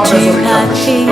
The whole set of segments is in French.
as créé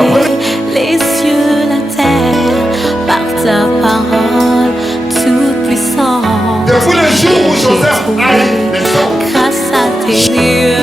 les cieux, la terre, par ta parole toute puissante. Depuis le jour où Joseph a eu les sons, grâce à tes yeux,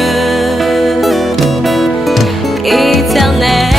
éternel,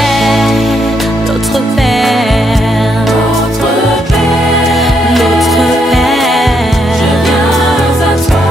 notre Père, notre Père, je viens à toi.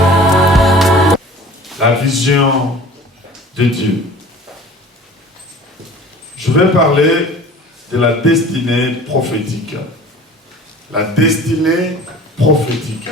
la vision de Dieu. Je vais parler de la destinée prophétique. La destinée prophétique.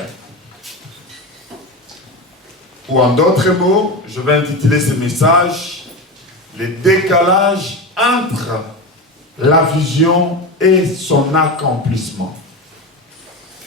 Ou en d'autres mots, je vais intituler ce message « Le décalage entre la vision et son accomplissement ».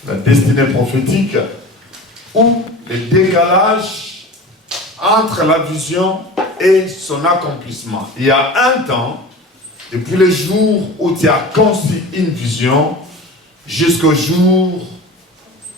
La destinée prophétique ou le décalage entre la vision et son accomplissement. Il y a un temps, depuis le jour où tu as conçu une vision, jusqu'au jour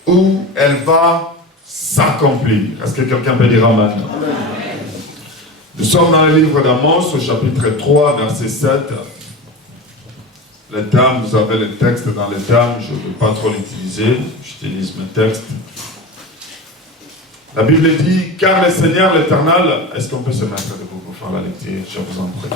où elle va s'accomplir. Est-ce que quelqu'un peut dire Amen? Nous sommes dans le livre d'Amos, au chapitre 3, verset 7. Le thème, vous avez le texte dans le thème, je ne vais pas trop l'utiliser, j'utilise mes textes. La Bible dit, car le Seigneur l'Éternel, est-ce qu'on peut se mettre debout pour faire la lecture? Je vous en prie.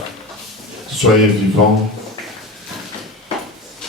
Soyez vivants.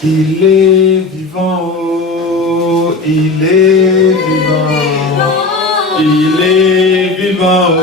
Il est vivant, oh, il est vivant, il est vivant, oh,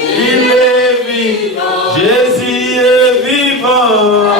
il est vivant, Jésus est vivant,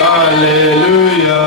Alléluia, Alléluia,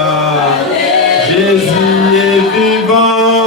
Jésus est vivant,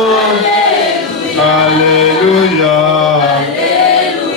Alléluia,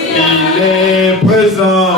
il est présent.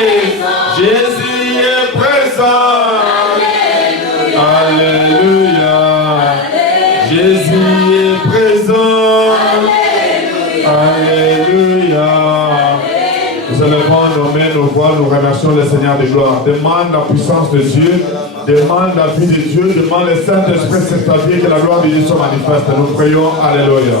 Nous remercions le Seigneur de gloire. Demande la puissance de Dieu, demande la vie de Dieu, demande le Saint-Esprit s'établir, que la gloire de Dieu soit manifeste. Nous prions, Alléluia.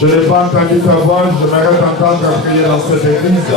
Je n'ai pas entendu ta voix, j'aimerais t'entendre prier dans cette église.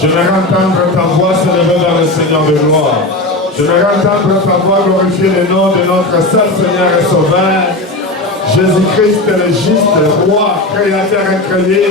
J'aimerais entendre ta voix s'élever vers le Seigneur de gloire. J'aimerais entendre ta voix glorifier le nom de notre seul Seigneur et Sauveur, Jésus-Christ le juste, roi, créateur incréé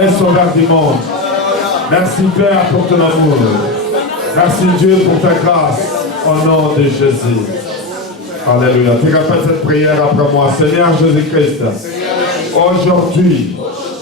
et sauveur du monde. Merci Père pour ton amour. Merci Dieu pour ta grâce. Au nom de Jésus. Alléluia. Tu répètes cette prière après moi. Seigneur Jésus-Christ, aujourd'hui,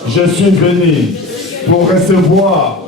je suis venu pour recevoir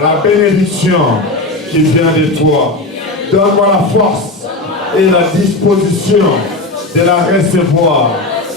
la bénédiction qui vient de toi. Donne-moi la force et la disposition de la recevoir.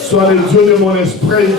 Sois le Dieu de mon esprit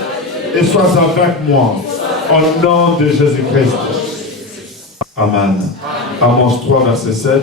et sois avec moi. Au nom de Jésus-Christ. Amen. Amos 3, verset 7.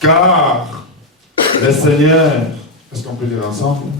Car le Seigneur, est-ce qu'on peut lire ensemble?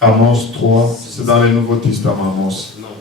Amos 3, c'est dans le Nouveau Testament, Amos. Non.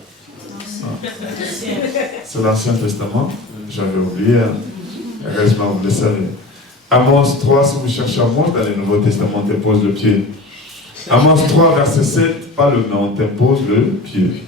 C'est l'Ancien Testament. J'avais oublié. Heureusement, vous le savez. Amos 3, si vous cherchez Amos, dans le Nouveau Testament, on te pose le pied. Amos 3, verset 7, pas le nom, on te pose le pied.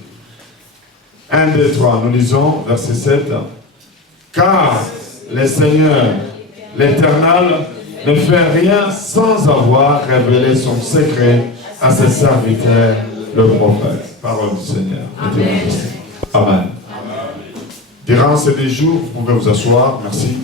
1, 2, 3, nous lisons, verset 7. Car le Seigneur, l'Éternel, ne fait rien sans avoir révélé son secret à ses serviteurs, le prophète. Parole du Seigneur. Amen. Amen. Durant ces 2 jours, vous pouvez vous asseoir. Merci.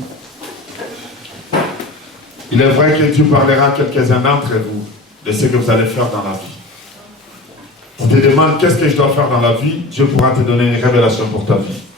Il est vrai que Dieu parlera à quelques-uns d'entre vous de ce que vous allez faire dans la vie. On te demande qu'est-ce que je dois faire dans la vie, Dieu pourra te donner une révélation pour ta vie.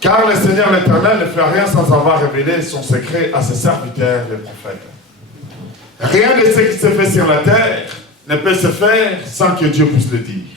Car le Seigneur l'Éternel ne fait rien sans avoir révélé son secret à ses serviteurs, les prophètes. Rien de ce qui se fait sur la terre ne peut se faire sans que Dieu puisse le dire.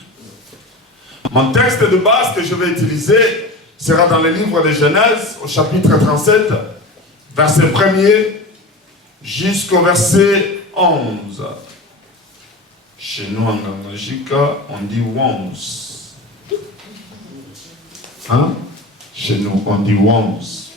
Mon texte de base que je vais utiliser sera dans le livre de Genèse, au chapitre 37, verset 1er jusqu'au verset 11. Chez nous, en Angajika, on dit 11. Hein? Chez nous, on dit 11.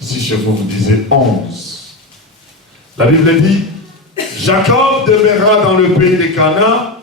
Ici, chez vous, vous disiez 11. La Bible dit, Jacob demeura dans le pays de Canaan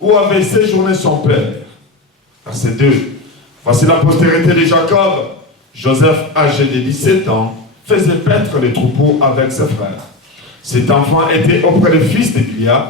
où avait séjourné son père. Verset 2. Voici la postérité de Jacob. Joseph, âgé de 17 ans, faisait paître les troupeaux avec ses frères. Cet enfant était auprès des fils de Gilead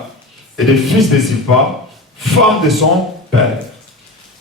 et des fils de Zilpa, femme de son père.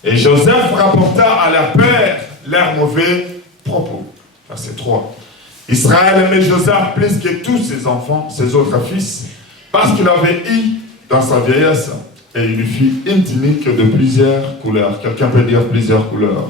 Et Joseph rapporta à leur père leurs mauvais propos. Verset 3. Israël aimait Joseph plus que tous ses enfants, ses autres fils, parce qu'il avait eu dans sa vieillesse, et il lui fit une tunique de plusieurs couleurs. Quelqu'un peut dire plusieurs couleurs?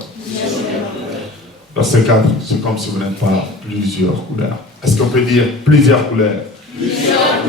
Verset 4, c'est comme si vous n'êtes pas là. Plusieurs couleurs. Est-ce qu'on peut dire plusieurs couleurs?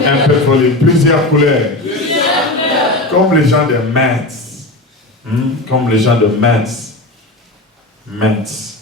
Un peu folie, plusieurs couleurs. Comme les gens de Metz. Comme les gens de Metz. Metz.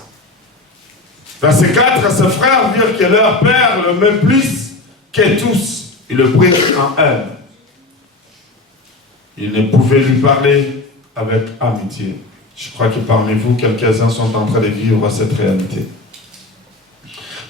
Verset 4, ses frères virent que leur père l'aimait plus que tous. Ils le prirent en haine. Ils ne pouvaient lui parler avec amitié. Je crois que parmi vous, quelques-uns sont en train de vivre cette réalité.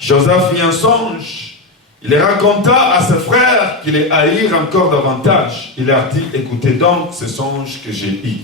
Joseph fit un songe. Il les raconta à ses frères qui les haïrent encore davantage. Il leur dit, écoutez donc ce songe que j'ai eu.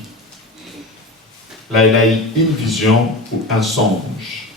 Là, il a eu une vision ou un songe.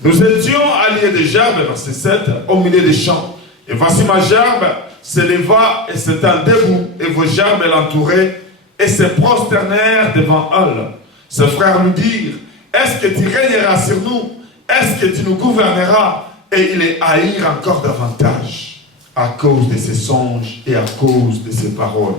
Nous étions à l'île de Gerbe, verset 7, au milieu des champs. Et voici ma gerbe s'éleva et se tint debout, et vos gerbes l'entouraient, et se prosternèrent devant elle. Ses frères lui dirent, est-ce que tu régneras sur nous? Est-ce que tu nous gouverneras? Et ils les haïrent encore davantage, à cause de ses songes et à cause de ses paroles.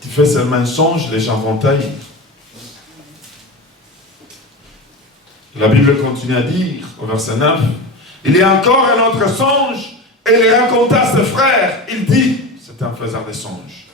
Tu fais seulement un songe, les gens vont t'haïr. La Bible continue à dire, au verset 9, il y a encore un autre songe, et il raconta à ses frères. Il dit, c'est un faiseur de songes.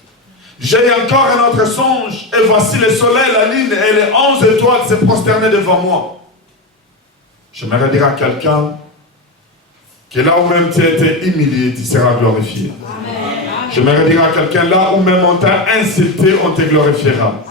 J'ai encore un autre songe, et voici le soleil, la lune et les 11 étoiles se prosterner devant moi. J'aimerais dire à quelqu'un que là où même tu as été humilié, tu seras glorifié. J'aimerais dire à quelqu'un, là où même on t'a insulté, on te glorifiera.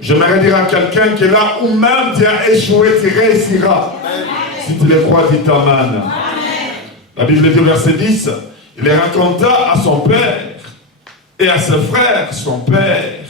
J'aimerais dire à quelqu'un que là où même tu as échoué, tu réussiras. Si tu le crois, dis Amen. La Bible dit au verset 10, il les raconta à son père et à ses frères. Son père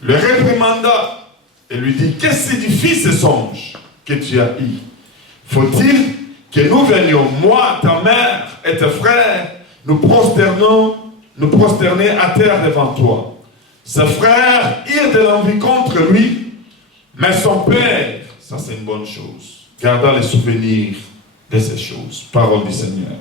le réprimanda et lui dit, qu'est-ce que signifie ce songe que tu as eu? Faut-il que nous venions, moi, ta mère et tes frères, nous prosterner à terre devant toi? Ses frères eurent de l'envie contre lui, mais son père, ça c'est une bonne chose, garda les souvenirs de ces choses. Parole du Seigneur.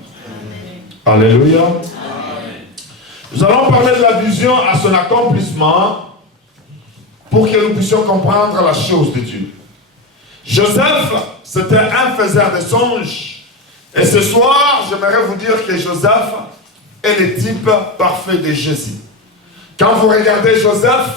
Amen. Alléluia. Amen. Nous allons parler de la vision à son accomplissement pour que nous puissions comprendre la chose de Dieu. Joseph, c'était un faiseur de songes. Et ce soir, j'aimerais vous dire que Joseph est le type parfait de Jésus. Quand vous regardez Joseph,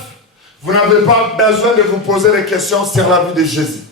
vous n'avez pas besoin de vous poser des questions sur la vie de Jésus.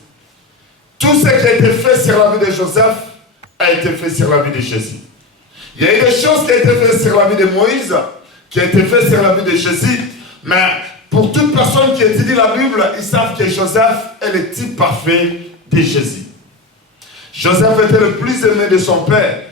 Tout ce qui a été fait sur la vie de Joseph a été fait sur la vie de Jésus. Il y a eu des choses qui ont été faites sur la vie de Moïse, qui ont été faites sur la vie de Jésus, mais pour toute personne qui étudie la Bible, ils savent que Joseph est le type parfait de Jésus. Joseph était le plus aimé de son père.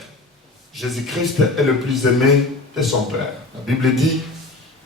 Jésus-Christ est le plus aimé de son père. La Bible dit,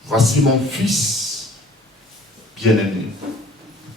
voici mon fils bien-aimé.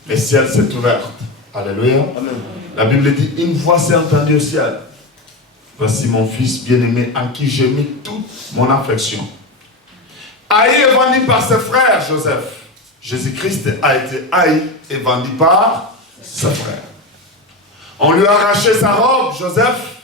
Le ciel s'est ouvert. Alléluia. Amen. La Bible dit, une voix s'est entendue au ciel. Voici mon fils bien-aimé en qui j'ai mis toute mon affection. Haï et vendu par ses frères, Joseph. Jésus-Christ a été haï et vendu par ses frères. On lui a arraché sa robe, Joseph,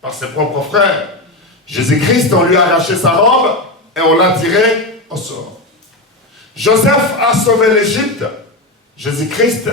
par ses propres frères. Jésus-Christ, on lui a arraché sa robe et on l'a tiré au sort. Joseph a sauvé l'Égypte. Jésus-Christ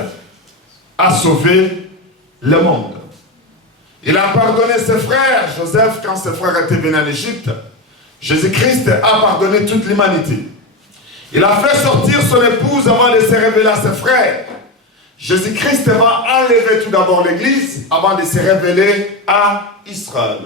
a sauvé le monde. Il a pardonné ses frères, Joseph, quand ses frères étaient venus en Égypte. Jésus-Christ a pardonné toute l'humanité. Il a fait sortir son épouse avant de se révéler à ses frères. Jésus-Christ va enlever tout d'abord l'Église avant de se révéler à Israël.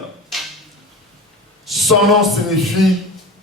Son nom signifie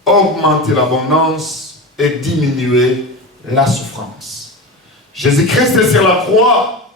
augmenter l'abondance et diminuer la souffrance. Jésus-Christ est sur la croix.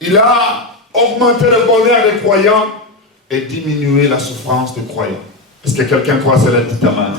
Il a augmenté le bonheur des croyants et diminuer la souffrance du croyant. Est-ce que quelqu'un croit cela? Dit amen.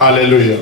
Alléluia.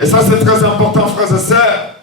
Et ça, c'est très important, frères et sœurs.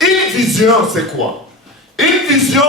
Une vision, c'est quoi? Une vision,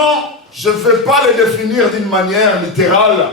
je ne vais pas le définir d'une manière littérale,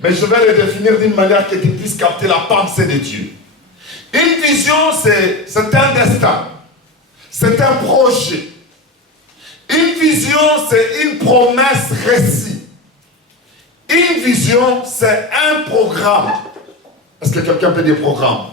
mais je vais le définir d'une manière que tu puisses capter la pensée de Dieu. Une vision, c'est un destin. C'est un projet. Une vision, c'est une promesse récit. Une vision, c'est un programme. Est-ce que quelqu'un peut dire programme?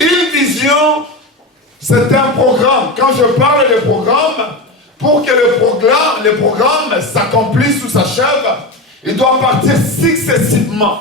Une vision, c'est un programme. Quand je parle de programme, pour que le programme s'accomplisse ou s'achève, il doit partir successivement.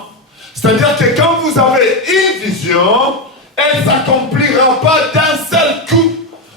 C'est-à-dire que quand vous avez une vision, elle ne s'accomplira pas d'un seul coup.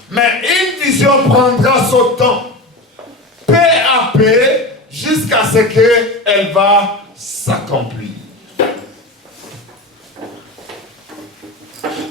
Mais une vision prendra son temps, peu à peu, jusqu'à ce qu'elle va s'accomplir.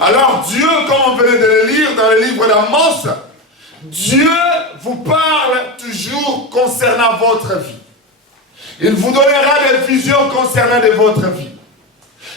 Alors Dieu, comme on venait de le lire dans le livre d'Amos, Dieu vous parle toujours concernant votre vie. Il vous donnera des visions concernant de votre vie.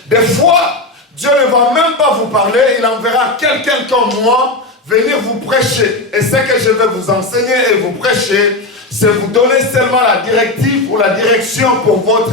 Des fois, Dieu ne va même pas vous parler, il enverra quelqu'un comme moi venir vous prêcher. Et ce que je vais vous enseigner et vous prêcher, c'est vous donner seulement la directive ou la direction pour votre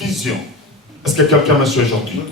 vision. Est-ce que quelqu'un me suit aujourd'hui?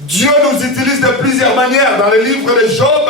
Dieu nous utilise de plusieurs manières. Dans le livre de Job,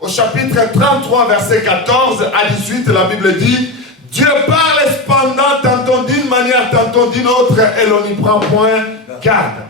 au chapitre 33, verset 14 à 18, la Bible dit: Dieu parle cependant tantôt d'une manière, tantôt d'une autre, et l'on n'y prend point garde.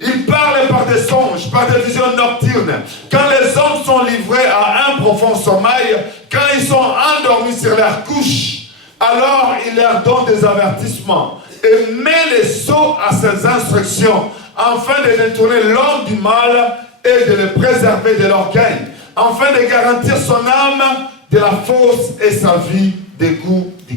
Il parle par des songes, par des visions nocturnes. Quand les hommes sont livrés à un profond sommeil, quand ils sont endormis sur leur couche, alors il leur donne des avertissements et met les sceaux à ses instructions, afin de détourner l'homme du mal et de le préserver de l'orgueil, afin de garantir son âme de la fausse et sa vie des goûts du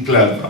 glaive.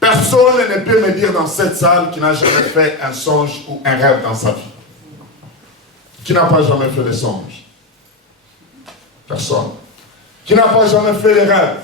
Personne ne peut me dire dans cette salle qui n'a jamais fait un songe ou un rêve dans sa vie. Qui n'a pas jamais fait de songe? Personne. Qui n'a pas jamais fait de rêve?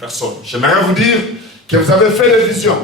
Personne. J'aimerais vous dire que vous avez fait des visions.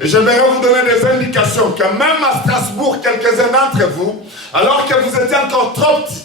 Et j'aimerais vous donner des indications que même à Strasbourg, quelques-uns d'entre vous, alors que vous étiez encore trop petits,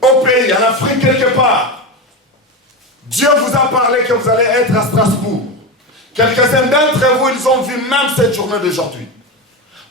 au pays, en Afrique quelque part, Dieu vous a parlé que vous allez être à Strasbourg. Quelques-uns d'entre vous, ils ont vu même cette journée d'aujourd'hui.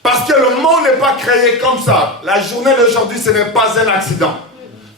Parce que le monde n'est pas créé comme ça. La journée d'aujourd'hui, ce n'est pas un accident.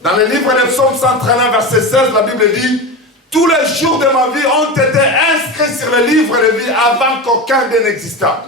Dans le livre de Psaume 131, verset 16, la Bible dit: tous les jours de ma vie ont été inscrits sur le livre de vie avant qu'aucun d'eux n'existât.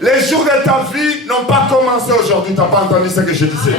Les jours de ta vie n'ont pas commencé aujourd'hui. Tu n'as pas entendu ce que je disais?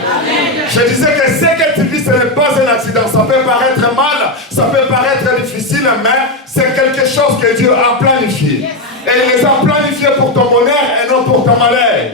Je disais que ce que tu vis, ce n'est pas un accident. Ça peut paraître mal, ça peut paraître difficile, mais c'est quelque chose que Dieu a planifié. Et il les a planifiés pour ton bonheur et non pour ton malheur.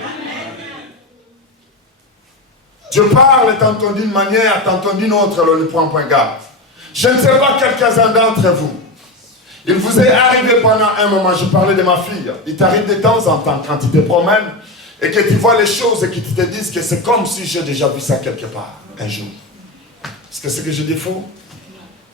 Dieu parle tantôt d'une manière, tantôt d'une autre, on ne prend point garde. Je ne sais pas quelques-uns d'entre vous. Il vous est arrivé pendant un moment, je parlais de ma fille, il t'arrive de temps en temps quand tu te promènes et que tu vois les choses et que tu te dises que c'est comme si j'ai déjà vu ça quelque part, un jour. Est-ce que c'est que je dis faux?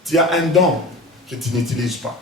Tu as un don que tu n'utilises pas.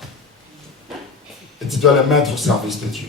Et tu dois le mettre au service de Dieu.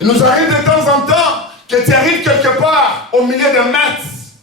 Il nous arrive de temps en temps que tu arrives quelque part au milieu de Metz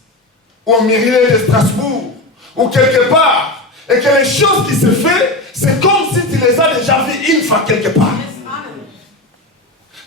ou au milieu de Strasbourg ou quelque part et que les choses qui se font, c'est comme si tu les as déjà vues une fois quelque part.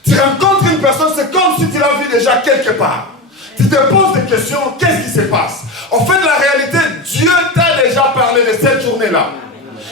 Tu rencontres une personne, c'est comme si tu l'as vu déjà quelque part. Tu te poses des questions, qu'est-ce qui se passe? En fait, la réalité, Dieu t'a déjà parlé de cette journée-là.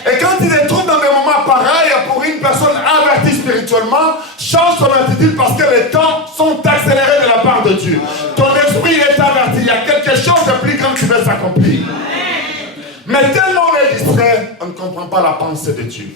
Et quand tu te trouves dans des moments pareils, pour une personne avertie spirituellement, change ton attitude parce que les temps sont accélérés de la part de Dieu. Ton esprit est averti, il y a quelque chose de plus grand qui va s'accomplir. Mais tellement on est distrait, on ne comprend pas la pensée de Dieu.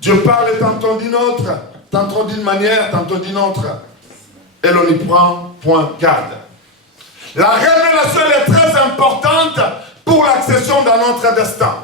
Dieu parle tantôt d'une autre, tantôt d'une manière, tantôt d'une autre. Et l'on n'y prend point garde. La révélation est très importante pour l'accession dans notre destin.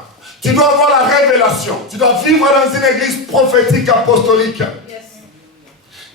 Tu dois avoir la révélation. Tu dois vivre dans une église prophétique apostolique.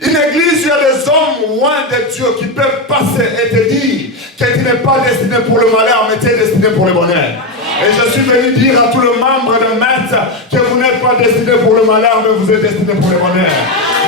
Une église où il y a des hommes loin de Dieu qui peuvent passer et te dire que tu n'es pas destiné pour le malheur, mais tu es destiné pour le bonheur. Et je suis venu dire à tous les membres de Metz que vous n'êtes pas destiné pour le malheur, mais vous êtes destiné pour le bonheur.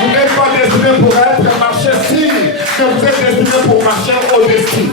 Vous n'êtes pas destiné pour être marché-ci, mais vous êtes destiné pour marcher au-dessus.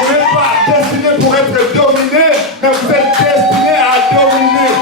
Vous n'êtes pas destiné pour être dominé, mais vous êtes destiné à dominer.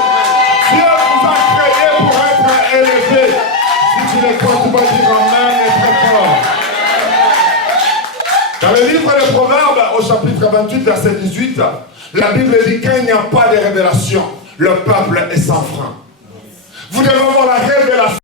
Dieu vous a créé pour être élevé. Si tu les crois, tu vas dire Amen et très fort. Dans le livre des Proverbes, au chapitre 28, verset 18, la Bible dit qu'il n'y a pas de révélation. Le peuple est sans frein. Vous devez avoir la révélation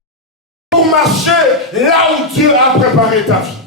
pour marcher là où Dieu a préparé ta vie.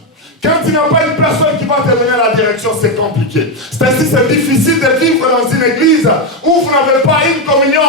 Quand tu n'as pas une personne qui va te donner la direction, c'est compliqué. C'est ainsi, c'est difficile de vivre dans une église où vous n'avez pas une communion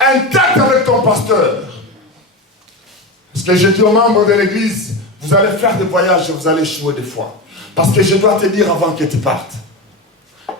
intacte avec ton pasteur. Parce que je dis aux membres de l'église, vous allez faire des voyages et vous allez échouer des fois. Parce que je dois te dire avant que tu partes.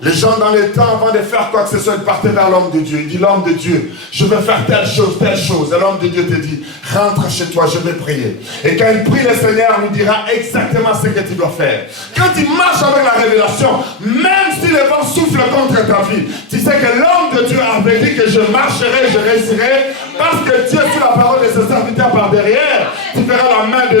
Les gens dans le temps, avant de faire quoi que ce soit, ils partaient vers l'homme de Dieu. Il dit, l'homme de Dieu, je vais faire telle chose, telle chose. Et l'homme de Dieu te dit, rentre chez toi, je vais prier. Et quand il prie, le Seigneur lui dira exactement ce que tu dois faire. Quand il marche avec la révélation, même si le vent souffle contre ta vie, tu sais que l'homme de Dieu avait dit que je marcherai, je réussirai, parce que Dieu, sur la parole de ses serviteurs par derrière, tu verras la main de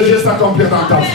Dieu s'accomplir dans ta vie.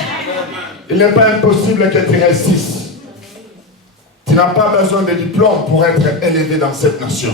Il n'est pas impossible que tu réussisses. Tu n'as pas besoin de diplôme pour être élevé dans cette nation.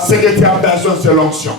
Ce que tu as besoin, c'est l'onction.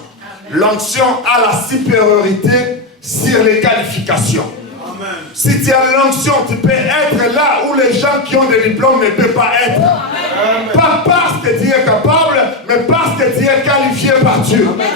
L'onction a la supériorité sur les qualifications. Amen. Si tu as l'onction, tu peux être là où les gens qui ont des diplômes ne peuvent pas être. Amen. Pas parce que tu es capable, mais parce que tu es qualifié par Dieu. Amen.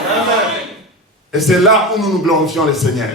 Et c'est là où nous nous glorifions le Seigneur.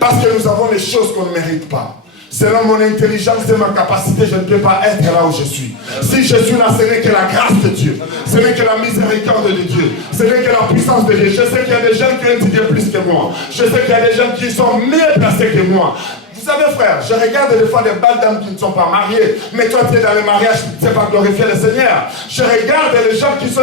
Parce que nous avons les choses qu'on ne mérite pas. Selon mon intelligence et ma capacité, je ne peux pas être là où je suis. Si je suis là, ce n'est que la grâce de Dieu. Ce n'est que la miséricorde de Dieu. Ce n'est que la puissance de Dieu. Je sais qu'il y a des gens qui ont étudié plus que moi. Je sais qu'il y a des gens qui sont mieux placés que moi. Vous savez, frère, je regarde des fois des belles dames qui ne sont pas mariées, mais toi tu es dans le mariage, tu ne sais pas glorifier le Seigneur. Je regarde les gens qui sont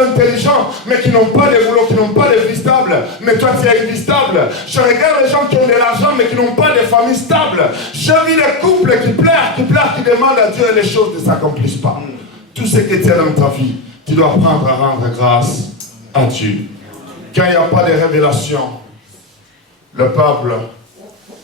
intelligents, mais qui n'ont pas de boulot, qui n'ont pas de vie stable, mais toi tu as une vie stable. Je regarde les gens qui ont de l'argent, mais qui n'ont pas de famille stable. Je vis les couples qui pleurent, qui demandent à Dieu et les choses ne s'accomplissent pas. Tout ce que tu as dans ta vie, tu dois apprendre à rendre grâce à Dieu. Quand il n'y a pas de révélation, le peuple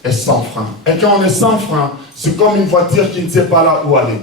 est sans frein. Et quand on est sans frein, c'est comme une voiture qui ne sait pas là où aller.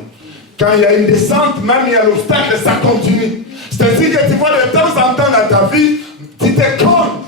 Quand il y a une descente, même il y a l'obstacle, ça continue. C'est-à-dire que tu vois de temps en temps dans ta vie, tu te comptes.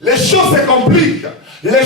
Les choses se compliquent. Les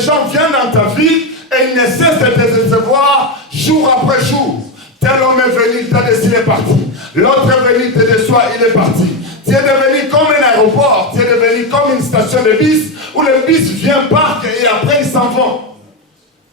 gens viennent dans ta vie et ils ne cessent de te décevoir jour après jour. Tel homme est venu, il t'a décidé, il est parti. L'autre est venu, il te déçoit, il est parti. Tu es devenu comme un aéroport, tu es devenu comme une station de bus où le bus vient, parque et après ils s'en vont.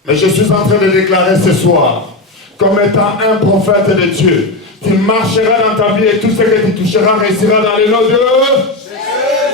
Mais je suis en train de déclarer ce soir, comme étant un prophète de Dieu, tu marcheras dans ta vie et tout ce que tu toucheras réussira dans le nom de Jésus.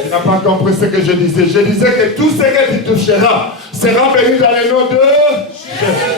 Tu n'as pas compris ce que je disais. Je disais que tout ce que tu toucheras sera béni dans le nom de Jésus.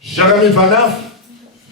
Jérémie 29,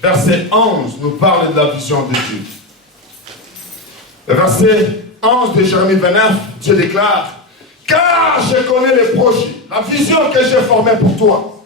verset 11, nous parle de la vision de Dieu. Le verset 11 de Jérémie 29, Dieu déclare, car je connais les projets, la vision que j'ai formée pour toi.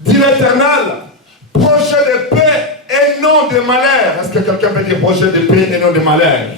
Dit l'Éternel, projet de paix et non de malheur. Est-ce que quelqu'un peut dire projet de paix et non de malheur?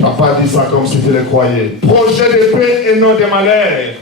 Papa dit ça comme si tu le croyais. Projet de paix et non de malheur.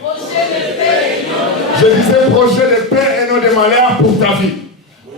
Je disais projet de paix et non de malheur pour ta vie.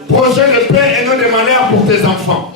Projet de paix et non de malheur pour tes enfants.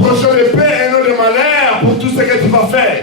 Projet de paix et non de malheur pour tout ce que tu vas faire.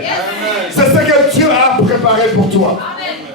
C'est ce que Dieu a préparé pour toi.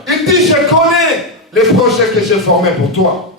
Il dit, je connais les projets que j'ai formés pour toi.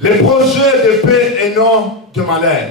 Les projets de paix et non de malheur.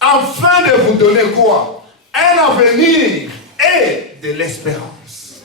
Afin de vous donner quoi? Un avenir et de l'espérance.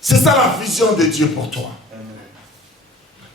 C'est ça la vision de Dieu pour toi.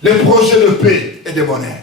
Les projets de paix et de bonheur.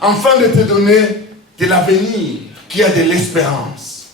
Afin de te donner de l'avenir qui a de l'espérance.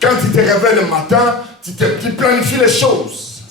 Quand tu te réveilles le matin, tu planifies les choses.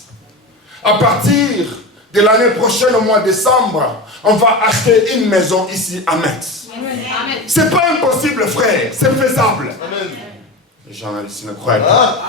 À partir de l'année prochaine, au mois de décembre, on va acheter une maison ici à Metz. C'est pas impossible, frère, c'est faisable. Amen. Les gens ici ne croient pas.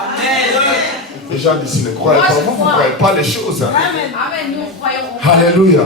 Les gens ici ne croient pas. Vous ne croyez pas les choses. Hein? Amen. Nous croyons. Alléluia.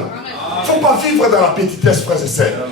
Il ne faut pas vivre dans la petitesse, frères et sœurs.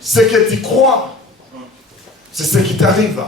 Ce que tu crois, c'est ce qui t'arrive.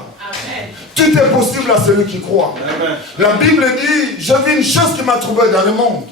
Tout est possible à celui qui croit. Amen. La Bible dit, j'ai vu une chose qui m'a trouvé dans le monde.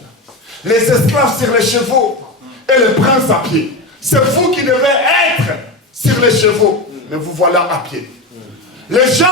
Les esclaves sur les chevaux et les princes à pied. C'est vous qui devez être sur les chevaux, mais vous voilà à pied. Les gens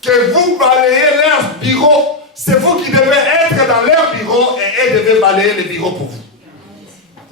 que vous balayez leur bureau, c'est vous qui devez être dans leur bureau et elles devaient balayer les bureaux pour vous.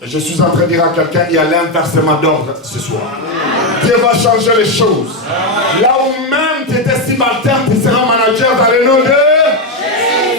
Et je suis en train de dire à quelqu'un, il y a l'inversement d'ordre ce soir. Dieu va changer les choses. Là où même tu étais subalterne, tu seras manager dans le nom de...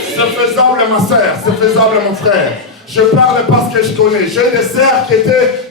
C'est faisable ma soeur, c'est faisable mon frère. Je parle parce que je connais. J'ai des sœurs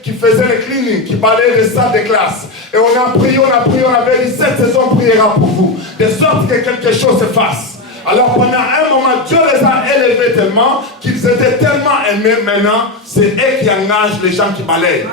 qui faisaient les cleaning, qui balayaient les salles de classe. Et on a prié, on avait dit cette saison priera pour vous. De sorte que quelque chose se fasse. Alors pendant un moment, Dieu les a élevés tellement qu'ils étaient tellement aimés. Maintenant, c'est eux qui engagent les gens qui balayent.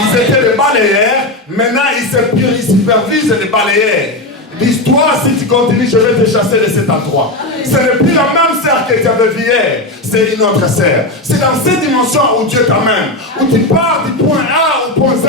Ils étaient des balayeurs. Maintenant, ils supervisent les balayeurs. L'histoire, si tu continues, je vais te chasser de cet endroit. Ce n'est plus la même sœur que tu avais vue hier. C'est une autre sœur. C'est dans cette dimension où Dieu t'amène. Où tu pars du point A au point Z.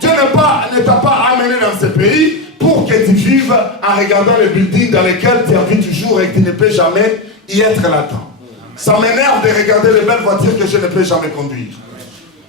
Dieu ne t'a pas amené dans ce pays pour que tu vives en regardant les buildings dans lesquels tu as vu toujours et que tu ne peux jamais y être là-dedans. Ça m'énerve de regarder les belles voitures que je ne peux jamais conduire.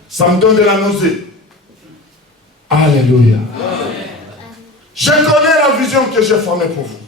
Ça me donne de la nausée. Alléluia. Je connais la vision que j'ai formée pour vous.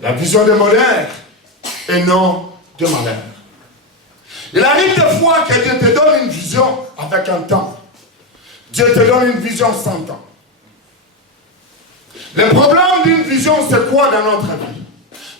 La vision de bonheur et non de malheur. Il arrive des fois que Dieu te donne une vision avec un temps. Dieu te donne une vision sans temps. Le problème d'une vision, c'est quoi dans notre vie?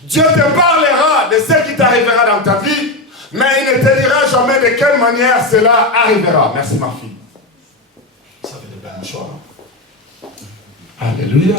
Dieu te parlera de ce qui t'arrivera dans ta vie, mais il ne te dira jamais de quelle manière cela arrivera. Merci ma fille. Ça fait de belles choses. Alléluia.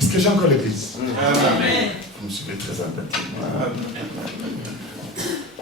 Est-ce que j'ai encore l'église? Amen. Vous me suivez très attentivement.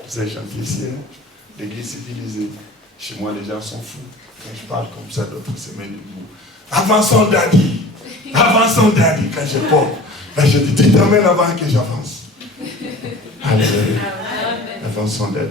Vous êtes gentil ici, hein? L'église civilisée. Chez moi, les gens sont fous. Quand je parle comme ça, d'autres se mettent debout. Avançons, daddy. Avançons, daddy. Quand je porte, là, je dis, tu t'amènes avant que j'avance. Alléluia. Avançons, daddy.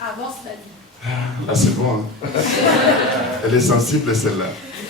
Avance, daddy. Là, c'est bon. Hein? Elle est sensible, celle-là.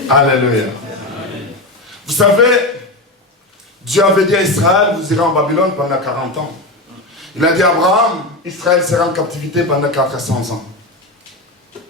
Alléluia. Vous savez, Dieu avait dit à Israël, vous irez en Babylone pendant 40 ans. Il a dit à Abraham, Israël sera en captivité pendant 400 ans.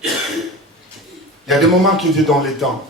Il y a des moments qui étaient dans les temps,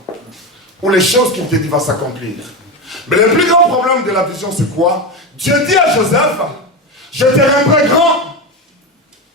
où les choses qu'il te dit vont s'accomplir. Mais le plus grand problème de la vision, c'est quoi? Dieu dit à Joseph, je te rendrai grand.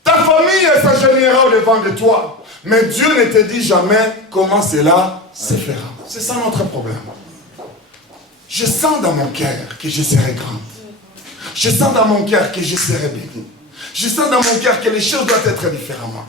Ta famille s'agenouillera au-devant de toi. Mais Dieu ne te dit jamais comment cela se fera. C'est ça notre problème. Je sens dans mon cœur que je serai grande. Je sens dans mon cœur que je serai béni. Je sens dans mon cœur que les choses doivent être différemment.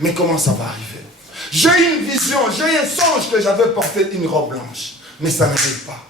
Mais comment ça va arriver? J'ai une vision, j'ai un songe que j'avais porté une robe blanche. Mais ça n'arrive pas.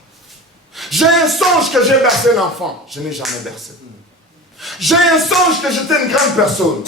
J'ai un songe que j'ai bercé l'enfant. Je n'ai jamais bercé. J'ai un songe que j'étais une grande personne.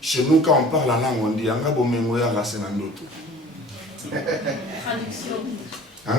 Chez nous, quand on parle la langue, on dit hein,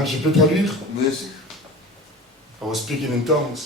je peux traduire? Oui. I was speaking in tongues.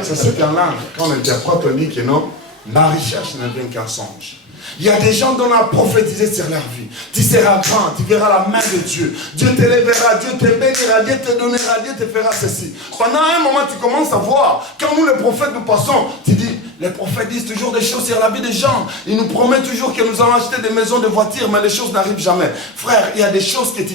C'est ce qu'en langue, quand on interprète, on dit que non, la recherche ne vient qu'un songe. Il y a des gens dont on a prophétisé sur leur vie. Tu seras grand, tu verras la main de Dieu. Dieu te lèvera, Dieu te bénira, Dieu te donnera, Dieu te fera ceci. Pendant un moment, tu commences à voir. Quand nous, les prophètes, nous passons, tu dis, les prophètes disent toujours des choses sur la vie des gens. Ils nous promettent toujours que nous allons acheter des maisons, des voitures, mais les choses n'arrivent jamais. Frère, il y a des choses que tu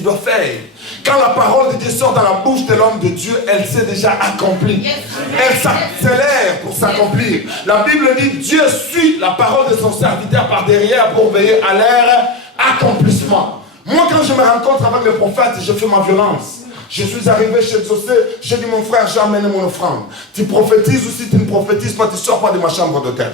dois faire. Quand la parole de Dieu sort dans la bouche de l'homme de Dieu, elle s'est déjà accomplie. Elle s'accélère pour s'accomplir. La Bible dit, Dieu suit la parole de son serviteur par derrière pour veiller à leur accomplissement. Moi, quand je me rencontre avec le prophète, je fais ma violence. Je suis arrivé chez José, j'ai dit, mon frère, j'ai amené mon offrande. Tu prophétises ou si tu ne prophétises pas, tu ne sors pas de ma chambre d'hôtel.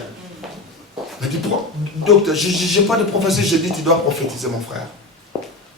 Il dit, docteur, je n'ai pas de prophétie. J'ai dit, tu dois prophétiser, mon frère.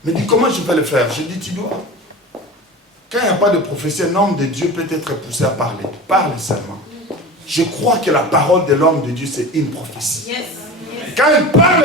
Il me dit, comment je vais le faire? J'ai dit, tu dois. Quand il n'y a pas de prophétie, un homme de Dieu peut être poussé à parler. Parle seulement. Je crois que la parole de l'homme de Dieu, c'est une prophétie. Yes. Quand il parle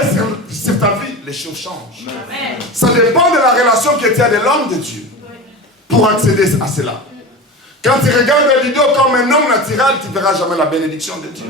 sur ta vie, les choses changent. Amen. Ça dépend de la relation que tu as de l'homme de Dieu pour accéder à cela. Quand tu regardes la vidéo comme un homme naturel, tu ne verras jamais la bénédiction de Dieu.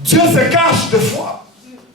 Dieu se cache des fois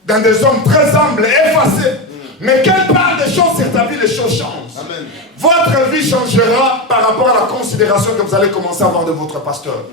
dans des hommes très humbles, effacés, Mais qu'elle parle des choses sur ta vie, les choses changent. Amen. Votre vie changera par rapport à la considération que vous allez commencer à avoir de votre pasteur.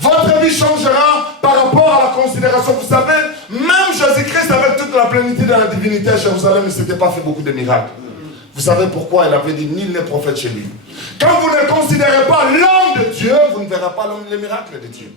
Votre vie changera par rapport à la considération. Vous savez, même Jésus-Christ avec toute la plénitude de la divinité à Jérusalem ne s'était pas fait beaucoup de miracles. Vous savez pourquoi il avait dit nul n'est prophète chez lui. Quand vous ne considérez pas l'homme de Dieu, vous ne verrez pas les miracles de Dieu.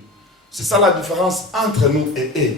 C'est ça la différence entre nous et eux.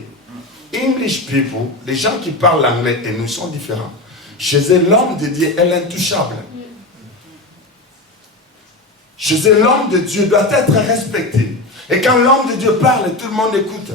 English people, les gens qui parlent anglais et nous sont différents. Chez eux, l'homme de Dieu est l'intouchable. Chez eux, l'homme de Dieu doit être respecté. Et quand l'homme de Dieu parle, tout le monde écoute.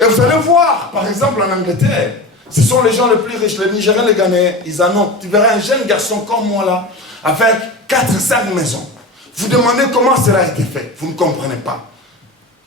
Et vous allez voir, par exemple en Angleterre, ce sont les gens les plus riches, les Nigériens, les Ghanéens, ils annoncent. Tu verras un jeune garçon comme moi là, avec 4-5 maisons. Vous demandez comment cela a été fait. Vous ne comprenez pas.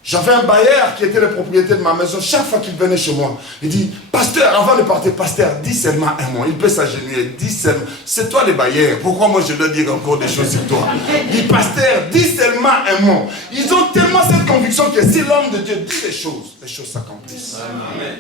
J'avais un bailleur qui était le propriétaire de ma maison. Chaque fois qu'il venait chez moi, il dit, pasteur, avant de partir, pasteur, dis seulement un mot. Il peut s'agenouiller, dis seulement. C'est toi le bailleur. Pourquoi moi je dois dire encore des choses sur toi? Il dit, pasteur, dis seulement un mot. Ils ont tellement cette conviction que si l'homme de Dieu dit les choses s'accomplissent. Amen.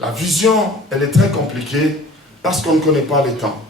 La vision, elle est très compliquée parce qu'on ne connaît pas les temps.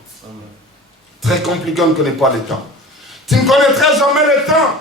Très compliqué, on ne connaît pas les temps. Tu ne connaîtras jamais le temps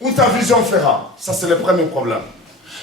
où ta vision fera. Ça, c'est le premier problème.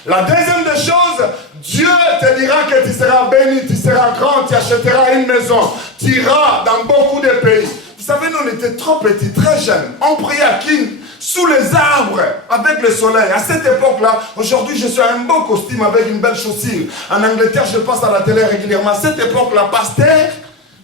La deuxième des choses, Dieu te dira que tu seras béni, tu seras grand, tu achèteras une maison, tu iras dans beaucoup de pays. Vous savez, nous, on était trop petits, très jeunes. On priait à King, sous les arbres, avec le soleil. À cette époque-là, aujourd'hui, je suis un beau costume avec une belle chaussure. En Angleterre, je passe à la télé régulièrement. À cette époque-là, pasteur,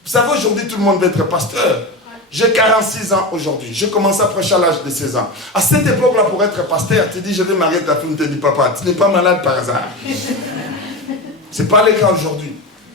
vous savez, aujourd'hui, tout le monde veut être pasteur. J'ai 46 ans aujourd'hui. J'ai commencé à prêcher à l'âge de 16 ans. À cette époque-là, pour être pasteur, tu dis, je vais marier ta fille, tu dis, papa, tu n'es pas malade par hasard. Ce n'est pas le cas aujourd'hui.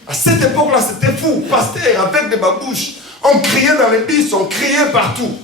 À cette époque-là, c'était fou. Pasteur, avec des babouches. On criait dans les bus, on criait partout.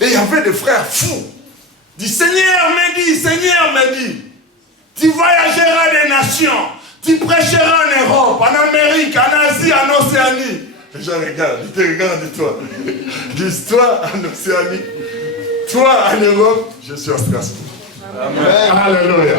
Et il y avait des frères fous. Dit, Seigneur m'a dit, tu voyageras des nations. Tu prêcheras en Europe, en Amérique, en Asie, en Océanie. Les gens regardent, ils te regardent, toi. Ils disent, toi en Océanie, toi en Europe, je suis à Strasbourg. Amen. Alléluia.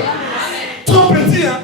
Trop petit, hein.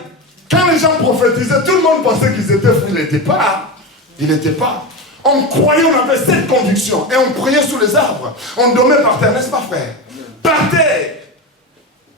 Quand les gens prophétisaient, tout le monde pensait qu'ils étaient fous. Il n'était pas. Il n'était pas. On croyait, on avait cette conviction. Et on priait sous les arbres. On dormait par terre, n'est-ce pas, frère? Par terre.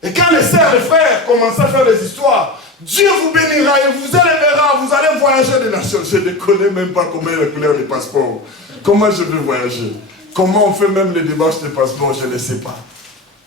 Et quand les sœurs et les frères commençaient à faire des histoires, Dieu vous bénira et vous élèvera, vous allez voyager des nations. Je ne connais même pas comment est la couleur des passeports. Comment je veux voyager? Comment on fait même les démarches des passeports? Je ne sais pas.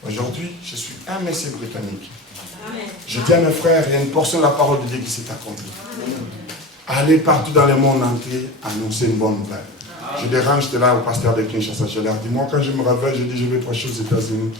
Aujourd'hui, je suis un messie britannique. Je dis à mes frères, il y a une portion de la parole de Dieu qui s'est accomplie. Allez partout dans le monde entier, annoncer une bonne nouvelle. Je dérange, j'étais là au pasteur de Kinshasa. Je leur dis, moi quand je me réveille, je dis, je vais prêcher aux États-Unis.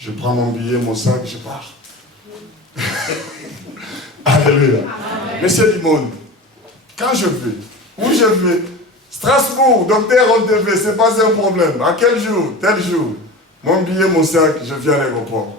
Je prends mon billet, mon sac, je pars. Alléluia. Monsieur du monde, quand je vais, où je vais, Strasbourg, docteur Ondeve, c'est pas un problème. À quel jour? Tel jour. Mon billet, mon sac, je viens à l'aéroport.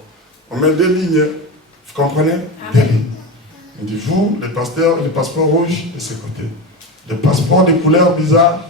On met des lignes, vous comprenez? Des lignes. On dit, vous, les pasteurs, les passeports rouges, de ce côté. Les passeports de couleurs bizarres,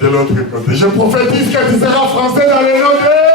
de l'autre côté. Je prophétise que tu seras français dans les noms de...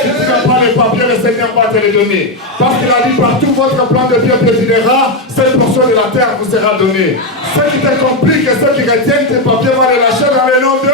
Si tu n'as pas les papiers, le Seigneur va te les donner. Parce qu'il a dit, partout votre plan de Dieu présidera, cette portion de la terre vous sera donnée. Ceux qui te compliquent et ceux qui retiennent tes papiers vont les lâcher dans le nom de...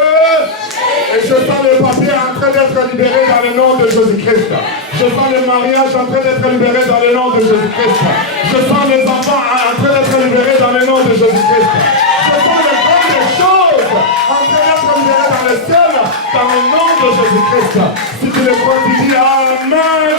Et je sens les papiers en train d'être libérés dans le nom de Jésus-Christ. Je sens le mariage en train d'être libéré dans le nom de Jésus-Christ. Je sens les enfants en train d'être libérés dans le nom de Jésus-Christ. Je sens les grandes choses en train d'être libérées dans le ciel, dans le nom de Jésus-Christ. Si tu le crois, tu dis Amen.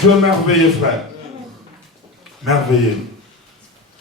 Dieu merveilleux, frère. Merveilleux.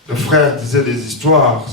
Le frère disait des histoires.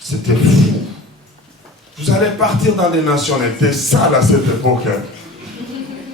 C'était fou. Vous allez partir dans des nationalités sales à cette époque.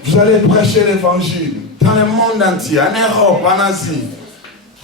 Vous allez prêcher l'évangile dans le monde entier, en Europe, en Asie.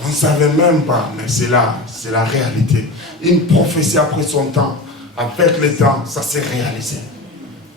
On ne savait même pas, mais c'est là, c'est la réalité. Une prophétie après son temps, avec le temps, ça s'est réalisé.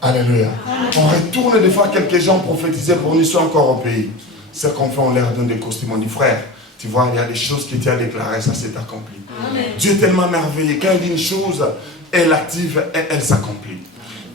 Alléluia. On retourne des fois, quelques gens prophétisaient pour nous, sont encore au pays. Ce qu'on fait, on leur donne des costumes. On dit, frère, tu vois, il y a des choses qui tu as déclarées, ça s'est accompli. Amen. Dieu est tellement merveilleux. Quand il dit une chose, elle active et elle s'accomplit.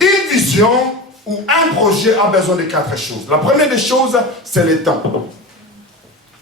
Une vision ou un projet a besoin de 4 choses. La première des choses, c'est le temps.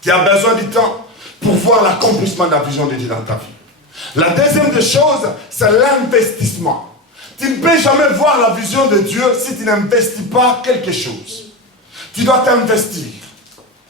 Tu as besoin du temps pour voir l'accomplissement de la vision de Dieu dans ta vie. La deuxième des choses, c'est l'investissement. Tu ne peux jamais voir la vision de Dieu si tu n'investis pas quelque chose. Tu dois t'investir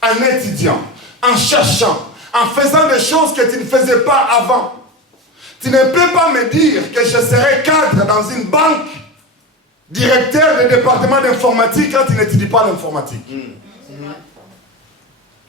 en étudiant, en cherchant, en faisant des choses que tu ne faisais pas avant. Tu ne peux pas me dire que je serai cadre dans une banque, directeur de département d'informatique quand tu n'étudies pas l'informatique.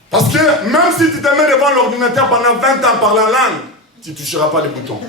Parce que même si tu te mets devant l'ordinateur pendant 20 ans par la langue, tu ne toucheras pas les boutons.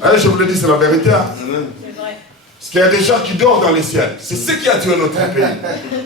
Allez, je vous le dis, c'est la vérité. Hein? Parce qu'il y a des gens qui dorment dans les ciels. C'est ce qui a tué notre pays.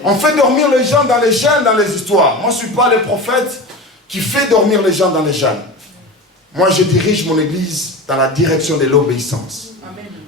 On fait dormir les gens dans les gènes, dans les histoires. Moi, je ne suis pas le prophète qui fait dormir les gens dans les gènes. Moi, je dirige mon église dans la direction de l'obéissance.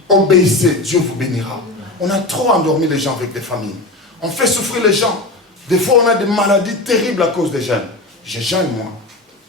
Obéissez, Dieu vous bénira. On a trop endormi les gens avec des familles. On fait souffrir les gens. Des fois, on a des maladies terribles à cause des jeunes. Je jeûne, moi.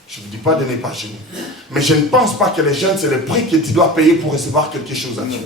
Je ne vous dis pas de ne pas jeûner. Mais je ne pense pas que les jeûnes, c'est le prix que tu dois payer pour recevoir quelque chose à Dieu.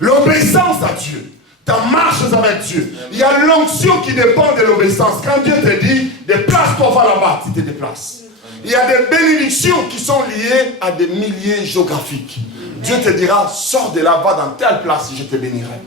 L'obéissance à Dieu. Ta marche avec Dieu. Il y a l'onction qui dépend de l'obéissance. Quand Dieu te dit, déplace-toi, va là-bas, tu te déplaces. Il y a des bénédictions qui sont liées à des milliers géographiques. Dieu te dira, sors de là-bas dans telle place, je te bénirai.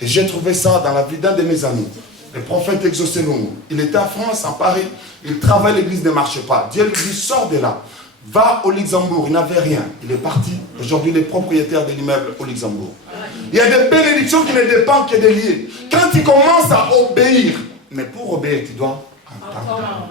Et j'ai trouvé ça dans la vie d'un de mes amis. Le prophète Exaucé-Lungu. Il était à France, à Paris. Il travaillait, l'église ne marchait pas. Dieu lui dit, sors de là. Va au Luxembourg. Il n'avait rien. Il est parti. Aujourd'hui, il est propriétaire de l'immeuble au Luxembourg. Il y a des bénédictions qui ne dépendent que des liés. Quand tu commences à obéir, mais pour obéir, tu dois entendre.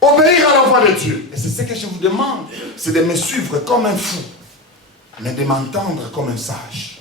Obéir à la voix de Dieu. Et c'est ce que je vous demande. C'est de me suivre comme un fou, mais de m'entendre comme un sage.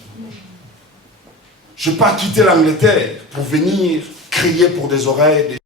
Je ne vais pas quitter l'Angleterre pour venir crier pour des oreilles.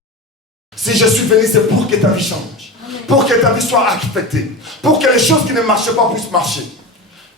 Si je suis venu, c'est pour que ta vie change. Pour que ta vie soit affectée. Pour que les choses qui ne marchaient pas puissent marcher.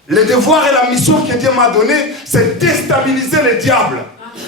Le devoir et la mission que Dieu m'a donnée, c'est déstabiliser le diable.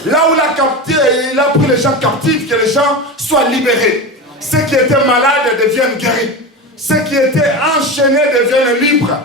Là où il a pris les gens captifs, que les gens soient libérés. Ceux qui étaient malades deviennent guéris. Ceux qui étaient enchaînés deviennent libres.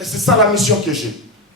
Et c'est ça la mission que j'ai.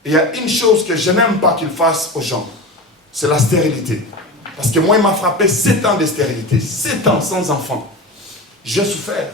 Et il y a une chose que je n'aime pas qu'ils fassent aux gens. C'est la stérilité. Parce que moi, il m'a frappé 7 ans de stérilité. 7 ans sans enfant. J'ai souffert.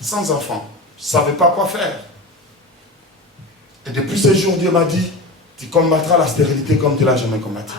Sans enfant. Je ne savais pas quoi faire. Et depuis ce jour, Dieu m'a dit, tu combattras la stérilité comme tu ne l'as jamais combattu.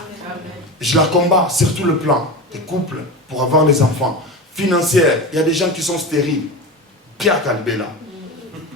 Et je la combats sur tout le plan des couples pour avoir les enfants. Financière, il y a des gens qui sont stériles. Pierre Calbella.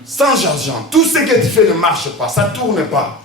Sans argent. Tout ce que tu fais ne marche pas. Ça ne tourne pas.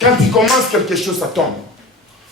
Quand tu commences quelque chose, ça tombe.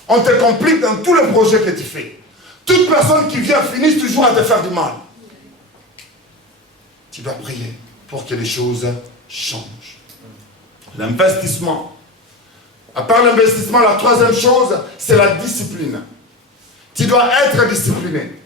On te complique dans tous les projets que tu fais. Toute personne qui vient finit toujours à te faire du mal. Tu dois prier pour que les choses changent. L'investissement. À part l'investissement, la troisième chose, c'est la discipline. Tu dois être discipliné.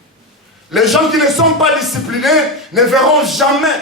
Les gens qui ne sont pas disciplinés ne verront jamais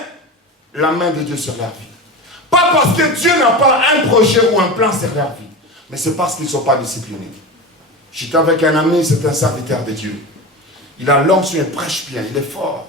la main de Dieu sur leur vie. Pas parce que Dieu n'a pas un projet ou un plan sur leur vie, mais c'est parce qu'ils ne sont pas disciplinés. J'étais avec un ami, c'est un serviteur de Dieu. Il a l'onction, il prêche bien, il est fort.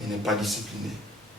Il n'est pas discipliné.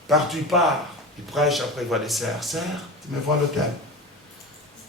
Partout il part, il prêche, après il voit des sœurs. Sœur, tu me vois à l'hôtel.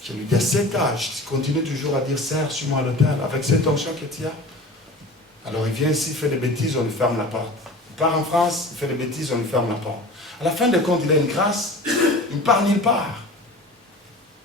Je lui dis, à cet âge, tu continues toujours à dire, sœur, suis-moi à l'hôtel, avec cette onction que tu as. Alors il vient ici, il fait des bêtises, on lui ferme la porte. Il part en France, il fait des bêtises, on lui ferme la porte. À la fin de compte, il a une grâce, il part nulle part.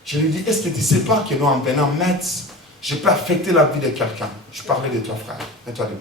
Je lui dis, est-ce que tu ne sais pas que nous, en venant Metz, je peux affecter la vie de quelqu'un? Je parlais de toi, frère. Mets-toi debout.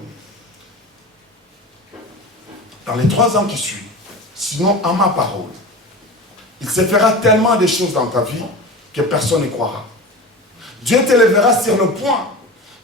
Dans les 3 ans qui suivent, sinon, en ma parole, il se fera tellement de choses dans ta vie que personne ne croira. Dieu te lèvera sur le point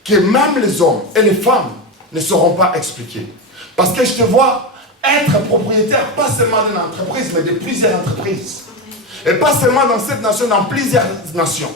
que même les hommes et les femmes ne sauront pas expliquer. Parce que je te vois être propriétaire, pas seulement d'une entreprise, mais de plusieurs entreprises. Et pas seulement dans cette nation, dans plusieurs nations.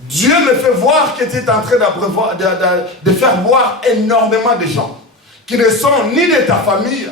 Dieu me fait voir que tu es en train de faire boire énormément de gens qui ne sont ni de ta famille,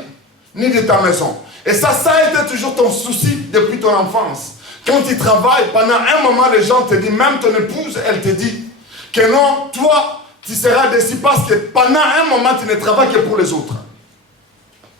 ni de ta maison. Et ça a été toujours ton souci depuis ton enfance. Quand tu travailles, pendant un moment, les gens te disent, même ton épouse, elle te dit que non, toi, tu seras déçu parce que pendant un moment, tu ne travailles que pour les autres.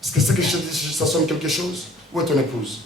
Est-ce que c'est que ça sonne quelque chose? Où est ton épouse?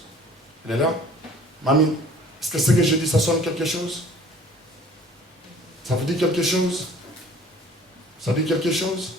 Elle est là? Mamie, est-ce que ce que je dis, ça sonne quelque chose? Ça vous dit quelque chose? Ça dit quelque chose?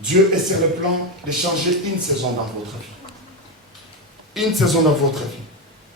Dieu est sur le plan de changer une saison dans votre vie. Une saison dans votre vie.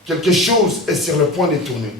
Quelque chose est sur le point de tourner.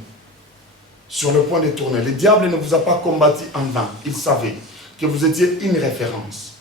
Sur le point de tourner. Le diable ne vous a pas combattu en vain. Il savait que vous étiez une référence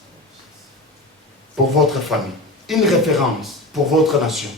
pour votre famille. Une référence pour votre nation.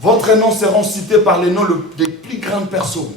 Votre nom sera cité par les noms des plus grandes personnes.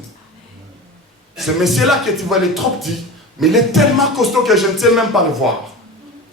Ce monsieur-là que tu vois, il est trop petit, mais il est tellement costaud que je ne sais même pas le voir.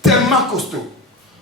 Tellement costaud.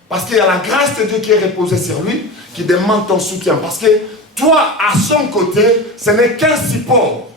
Parce qu'il y a la grâce de Dieu qui est reposée sur lui, qui demande ton soutien. Parce que toi, à son côté, ce n'est qu'un support.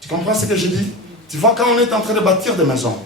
Tu comprends ce que je dis? Tu vois, quand on est en train de bâtir des maisons,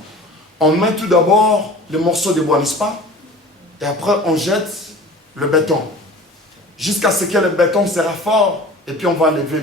on met tout d'abord les morceaux de bois, n'est-ce pas? Et après, on jette le béton. Jusqu'à ce que le béton sera fort, et puis on va lever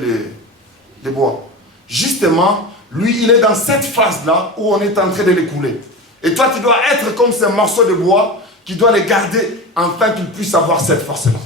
les bois. Justement, lui, il est dans cette phase-là où on est en train de l'écouler. Et toi, tu dois être comme ces morceaux de bois qui doit les garder afin qu'il puisse avoir cette force-là.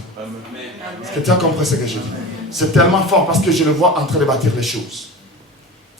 Est-ce que tu as compris ce que je dis? C'est tellement fort parce que je le vois en train de bâtir les choses.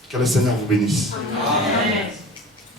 Que le Seigneur vous bénisse. Amen.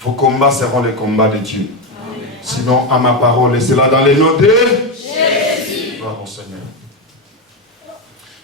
Vos combats seront les combats de Dieu. Amen. Sinon, à ma parole, et c'est là dans les noms de Jésus. Gloire au Seigneur.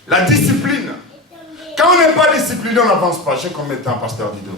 La discipline. Quand on n'est pas discipliné, on n'avance pas. J'ai combien de temps, pasteur Dido?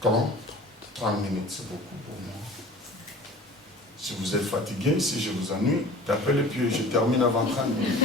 Comment? 30 minutes, c'est beaucoup pour moi. Si vous êtes fatigué, si je vous ennuie, tapez les pieds, je termine avant 30 minutes.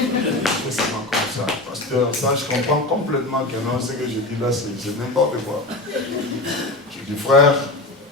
C'est comme ça. Pasteur, ça, je comprends complètement que non, ce que je dis là, c'est n'importe quoi. Je dis, frère,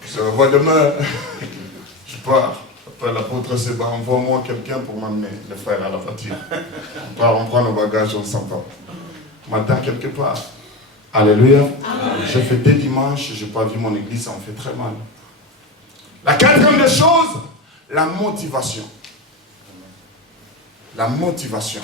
on se revoit demain. Je pars. Après, l'apôtre Séba, envoie-moi quelqu'un pour m'amener, le frère, à la voiture. On part, on prend nos bagages, on s'entend. On m'attend quelque part. Alléluia. J'ai fait 2 dimanches, je n'ai pas vu mon église, ça me fait très mal. La 4e des choses, la motivation. La motivation.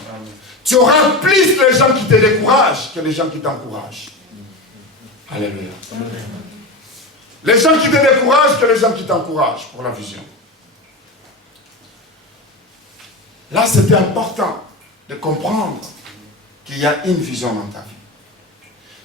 Tu auras plus les gens qui te découragent que les gens qui t'encouragent. Alléluia. Les gens qui te découragent que les gens qui t'encouragent pour la vision. Là, c'était important de comprendre qu'il y a une vision dans ta vie.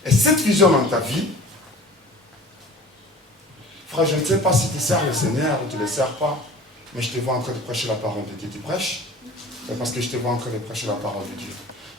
Et cette vision dans ta vie, frère, je ne sais pas si tu sers le Seigneur ou tu ne le sers pas, mais je te vois en train de prêcher la parole de Dieu. Tu prêches? C'est parce que je te vois en train de prêcher la parole de Dieu.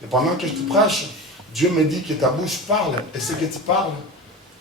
Et pendant que je te prêche, Dieu me dit que ta bouche parle, et ce que tu parles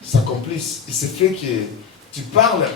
s'accomplisse. Et c'est fait que tu parles,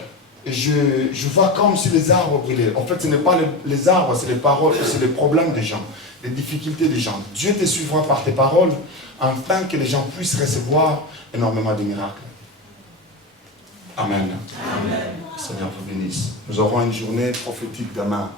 et je vois comme si les arbres brillaient. En fait, ce n'est pas les arbres, c'est les paroles, c'est les problèmes des gens, les difficultés des gens. Dieu te suivra par tes paroles, afin que les gens puissent recevoir énormément de miracles. Amen. Amen. Seigneur vous bénisse. Nous aurons une journée prophétique demain.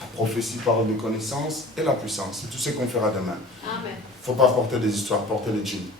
La prophétie, parole de connaissance et la puissance. C'est tout ce qu'on fera demain. Amen. Il ne faut pas porter des histoires, porter les djinns.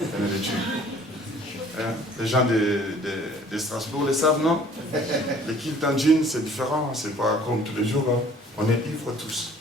Les djinns. Hein? Les gens de Strasbourg le savent, non? Le kilt en djinn, c'est différent. C'est pas comme tous les jours. Hein? On est ivres tous.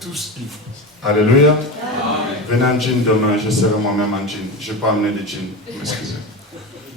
Tous ivres. Alléluia. Amen. Venez en djinn demain, je serai moi-même en djinn. Je n'ai pas amené de djinn. M'excusez.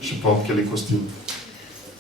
Je porte que les costumes.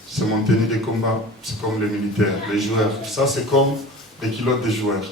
C'est mon tenue de combat. C'est comme les militaires, les joueurs. Ça, c'est comme les culottes des joueurs.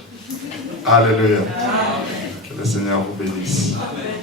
Alléluia. Amen. Que le Seigneur vous bénisse. Amen.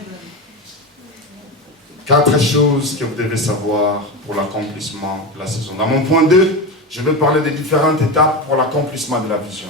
4 choses que vous devez savoir pour l'accomplissement de la saison. Dans mon point 2, je vais parler des différentes étapes pour l'accomplissement de la vision.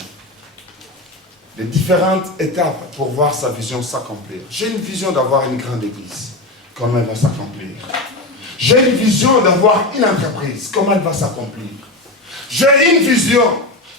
Les différentes étapes pour voir sa vision s'accomplir. J'ai une vision d'avoir une grande église. Comment elle va s'accomplir? J'ai une vision d'avoir une entreprise. Comment elle va s'accomplir? J'ai une vision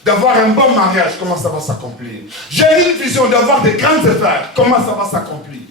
d'avoir un bon mariage. Comment ça va s'accomplir? J'ai une vision d'avoir des grandes affaires. Comment ça va s'accomplir?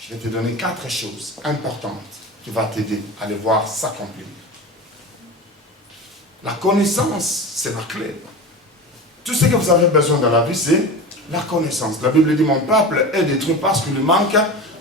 Je vais te donner 4 choses importantes qui vont t'aider à les voir s'accomplir. La connaissance, c'est la clé. Tout ce que vous avez besoin dans la vie, c'est la connaissance. La Bible dit, mon peuple est détruit parce qu'il lui manque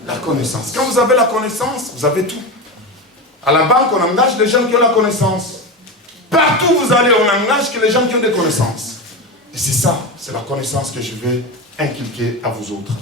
la connaissance. Quand vous avez la connaissance, vous avez tout. À la banque, on engage les gens qui ont la connaissance. Partout où vous allez, on engage que les gens qui ont des connaissances. Et c'est ça, c'est la connaissance que je vais inculquer à vous autres.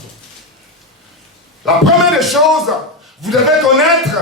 La première des choses, vous devez reconnaître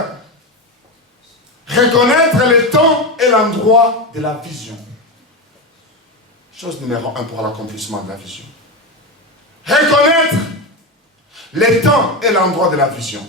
le temps et l'endroit de la vision. Chose numéro 1 pour l'accomplissement de la vision. Reconnaître le temps et l'endroit de la vision.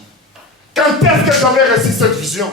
Quand est-ce que j'avais reçu cette vision?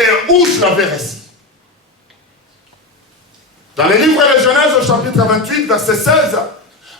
et où je l'avais reçu. Dans le livre de Genèse au chapitre 28, verset 16,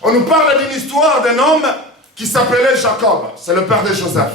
on nous parle d'une histoire d'un homme qui s'appelait Jacob. C'est le père de Joseph.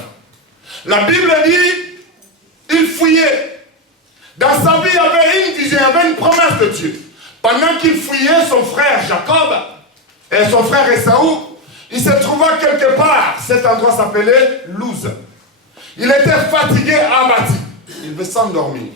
La Bible dit, il fouillait. Dans sa vie, il y avait une vision, il y avait une promesse de Dieu. Pendant qu'il fouillait son frère Jacob et son frère Esaü, il se trouva quelque part. Cet endroit s'appelait Luz. Il était fatigué, abattu. Il veut s'endormir.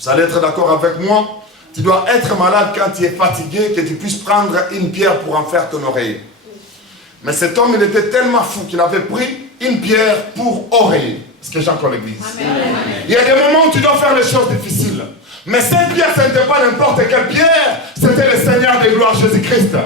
Vous allez être d'accord avec moi? Tu dois être malade quand tu es fatigué, que tu puisses prendre une pierre pour en faire ton oreiller. Mais cet homme, il était tellement fou qu'il avait pris une pierre pour oreiller. Ce que j'ai encore l'église. Il y a des moments où tu dois faire les choses difficiles. Mais cette pierre, ce n'était pas n'importe quelle pierre. C'était le Seigneur de gloire, Jésus-Christ.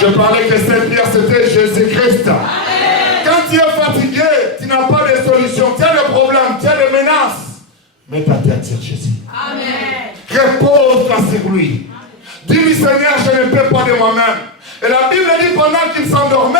Je parlais que cette pierre, c'était Jésus-Christ. Quand tu es fatigué, tu n'as pas de solution. Tu as des problèmes, tu as des menaces. Mets ta tête sur Jésus. Amen. Repose-toi sur lui. Dis-lui, Seigneur, je ne peux pas de moi-même. Et la Bible dit, pendant qu'il s'endormait,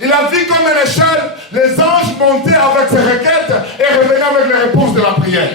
il a vu comme une échelle, les anges montaient avec ses requêtes et revenaient avec les réponses de la prière.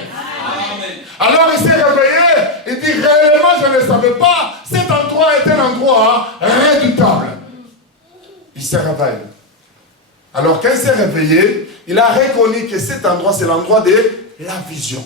Amen. Alors il s'est réveillé, il dit, réellement, je ne savais pas, cet endroit est un endroit redoutable. Il se réveille. Alors quand il s'est réveillé, il a reconnu que cet endroit, c'est l'endroit de la vision.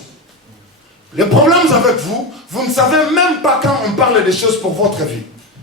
Le problème avec vous, vous ne savez même pas quand on parle des choses pour votre vie.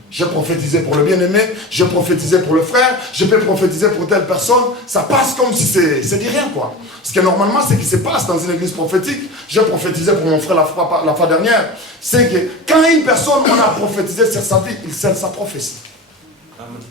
Je prophétisais pour le bien-aimé, je prophétisais pour le frère, je peux prophétiser pour telle personne. Ça passe comme si c'est dit rien, quoi. Ce que normalement, ce qui se passe dans une église prophétique, je prophétisais pour mon frère la fois dernière, c'est que quand une personne, on a prophétisé sur sa vie, il sait sa prophétie. Amen.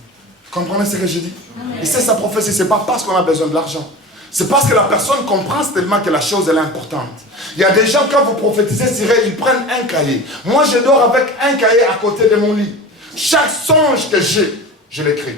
Comprenez ce que je dis? Amen. Il sait sa prophétie, c'est pas parce qu'on a besoin de l'argent. C'est parce que la personne comprend tellement que la chose elle est importante. Il y a des gens, quand vous prophétisez sur eux, ils prennent un cahier. Moi, je dors avec un cahier à côté de mon lit. Chaque songe que j'ai, je l'écris.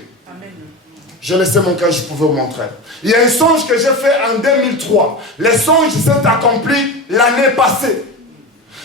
Je laissais mon cahier, je pouvais vous montrer. Il y a un songe que j'ai fait en 2003. Les songes s'est accompli l'année passée.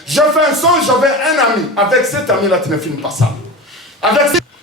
J'ai fait un songe, j'avais un ami. Avec cet ami-là, tu ne filmes pas ça.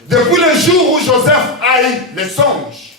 Depuis le jour où Joseph a eu les songes,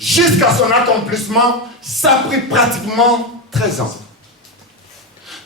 jusqu'à son accomplissement, ça a pris pratiquement 13 ans.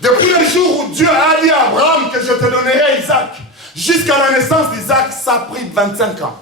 Depuis le jour où Dieu a dit à Abraham que je te donnerai Isaac, jusqu'à la naissance d'Isaac, ça a pris 25 ans.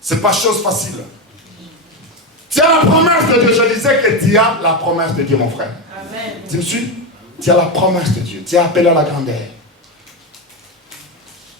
C'est pas chose facile. Tu as la promesse de Dieu. Je disais que tu as la promesse de Dieu, mon frère. Amen. Tu me suis? Tu as la promesse de Dieu. Tu es appelé à la grandeur.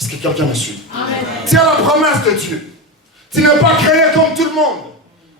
Est-ce que quelqu'un me suit? Amen. Tu as la promesse de Dieu. Tu n'es pas créé comme tout le monde.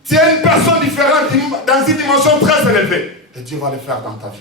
Tu es une personne différente dans une dimension très élevée. Et Dieu va le faire dans ta vie.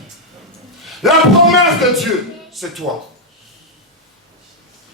La promesse de Dieu, c'est toi.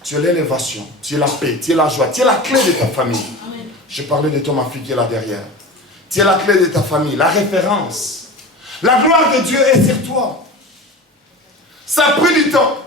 Tu es l'élévation, tu es la paix, tu es la joie, tu es la clé de ta famille. Amen. Je parlais de toi, ma fille qui est là derrière. Tu es la clé de ta famille, la référence. La gloire de Dieu est sur toi. Ça a pris du temps.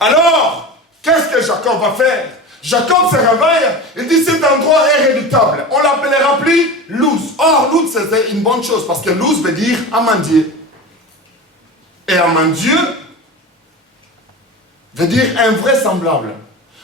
Alors, qu'est-ce que Jacob va faire? Jacob se réveille, il dit cet endroit est redoutable. On l'appellera plus Luz. Or, Luz, c'était une bonne chose parce que Luz veut dire amandier. Et amandieu veut dire invraisemblable.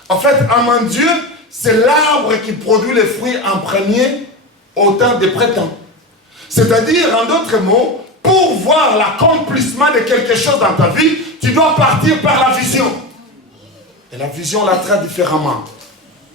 En fait, amandieu, c'est l'arbre qui produit les fruits en premier au temps des printemps. C'est-à-dire, en d'autres mots, pour voir l'accomplissement de quelque chose dans ta vie, tu dois partir par la vision. Et la vision, on la traite différemment.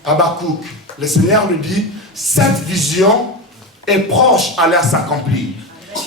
Habakkuk, le Seigneur lui dit, cette vision est proche à s'accomplir.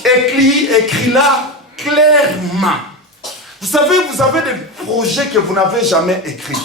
Écris-la clairement. Vous savez, vous avez des projets que vous n'avez jamais écrits.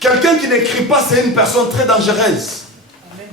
Quelqu'un qui n'écrit pas, c'est une personne très dangereuse. Amen.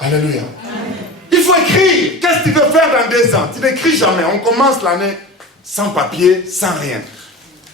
Alléluia. Amen. Il faut écrire. Qu'est-ce que tu veux faire dans 2 ans? Tu n'écris jamais. On commence l'année sans papier, sans rien.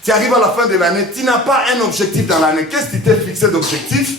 Tu arrives à la fin de l'année, tu n'as pas un objectif dans l'année. Qu'est-ce que tu t'es fixé d'objectif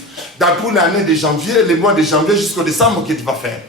pour l'année de janvier, les mois de janvier jusqu'au décembre que tu vas faire?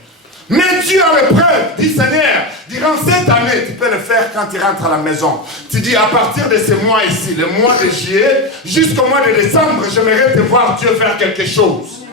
Mais tu as les preuves, dis Seigneur, durant cette année, tu peux le faire quand tu rentres à la maison. Tu dis à partir de ce mois ici, le mois de juillet, jusqu'au mois de décembre, j'aimerais te voir Dieu faire quelque chose.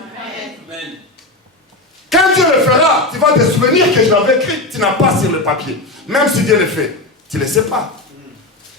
Amen. Quand Dieu le fera, tu vas te souvenir que je l'avais écrit, tu n'as pas sur le papier. Même si Dieu le fait, tu ne le sais pas.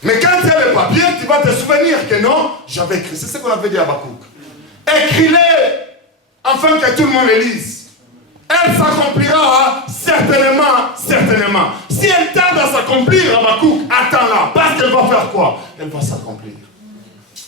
Mais quand tu as le papier, tu vas te souvenir que non, j'avais écrit. C'est ce qu'on avait dit à Habakkuk. Écris-les, afin que tout le monde le lise. elle s'accomplira certainement, certainement. Si elle tarde à s'accomplir, Habakkuk, attends-la, parce qu'elle va faire quoi? Elle va s'accomplir.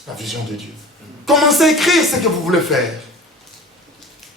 La vision de Dieu. Commencez à écrire ce que vous voulez faire.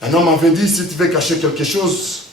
Un homme m'avait dit, si tu veux cacher quelque chose,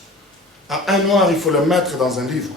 à un noir, il faut le mettre dans un livre.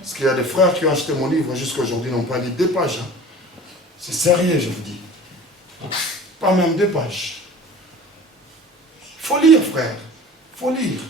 Parce qu'il y a des frères qui ont acheté mon livre jusqu'à aujourd'hui, n'ont pas lu 2 pages. Hein. C'est sérieux, je vous dis. Pas même 2 pages. Il faut lire, frère. Il faut lire.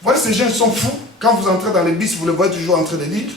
Vous voyez, ces gens sont fous. Quand vous entrez dans les bus, vous les voyez toujours en train de lire. Ils ne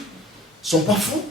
sont pas fous.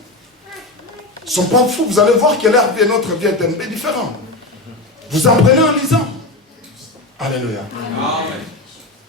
Ils ne sont pas fous. Vous allez voir que leur vie et notre vie est un peu différente. Vous apprenez en lisant. Alléluia. Amen.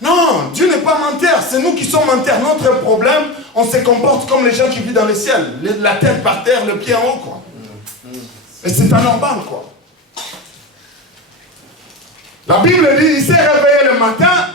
Non, Dieu n'est pas menteur. C'est nous qui sommes menteurs. Notre problème, on se comporte comme les gens qui vivent dans le ciel. La tête par terre, le pied en haut, quoi. Et c'est anormal, quoi. La Bible dit, il s'est réveillé le matin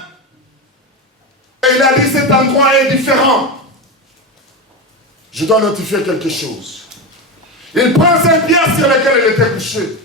et il a dit, cet endroit est différent. Je dois notifier quelque chose. Il prend cette pierre sur laquelle il était couché.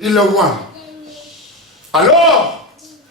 Il le oint. Alors,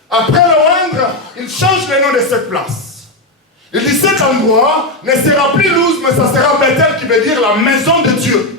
après le oindre, il change le nom de cette place. Il dit, cet endroit ne sera plus Luz, mais ça sera Bethel, qui veut dire la maison de Dieu.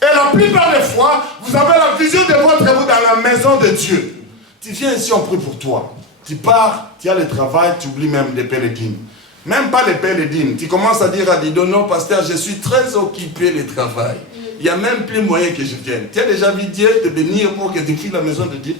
Et la plupart des fois, vous avez la vision de votre vous dans la maison de Dieu. Tu viens ici, on prie pour toi. Tu pars, tu as le travail, tu oublies même les pèlerines. Même pas les pèlerines. Tu commences à dire à Dido, non, pasteur, je suis très occupé le travail. Il n'y a même plus moyen que je vienne. Tu as déjà vu Dieu te bénir pour que tu quittes la maison de Dieu?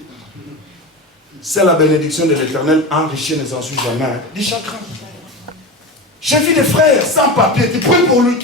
C'est la bénédiction de l'Éternel, enrichie ne s'en suit jamais. Dis chacun. J'ai vu des frères sans papier, tu pries pour lui.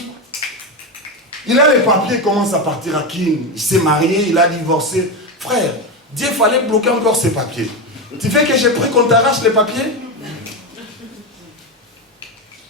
Il a les papiers, il commence à partir à Kin. Il s'est marié, il a divorcé. Frère, Dieu fallait bloquer encore ses papiers. Tu fais que j'ai pris qu'on t'arrache les papiers?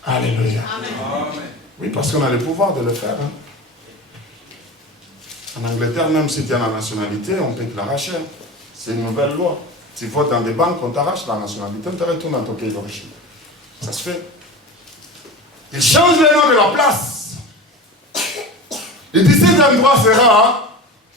Alléluia. Amen. Oui, parce qu'on a le pouvoir de le faire. Hein. En Angleterre, même si tu as la nationalité, on peut te l'arracher. C'est une nouvelle loi. Tu votes dans des banques, on t'arrache la nationalité, on te retourne dans ton pays d'origine. Ça se fait. Il change le nom de la place. Il dit, cet endroit sera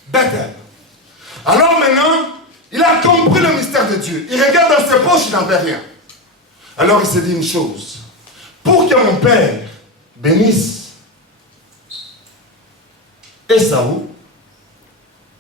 Bethel. Alors maintenant, il a compris le mystère de Dieu. Il regarde dans ses poches, il n'avait rien. Alors il s'est dit une chose. Pour que mon père bénisse Esaü,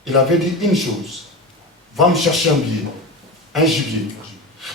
il avait dit une chose. Va me chercher un billet, un gibier.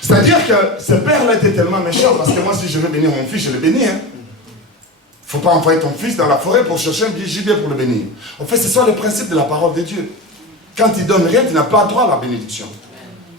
C'est-à-dire que ce père-là était tellement méchant, parce que moi, si je veux bénir mon fils, je le bénis. Hein. Il ne faut pas envoyer ton fils dans la forêt pour chercher un billet gibier pour le bénir. En fait, c'est ça le principe de la parole de Dieu. Quand il ne donne rien, tu n'as pas droit à la bénédiction.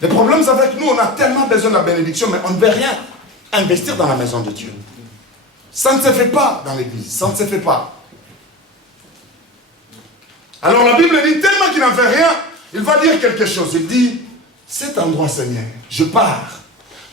Le problème, c'est avec nous, on a tellement besoin de la bénédiction, mais on ne veut rien investir dans la maison de Dieu. Ça ne se fait pas dans l'église, ça ne se fait pas. Alors la Bible dit, tellement qu'il n'en fait rien, il va dire quelque chose. Il dit, cet endroit, Seigneur, je pars.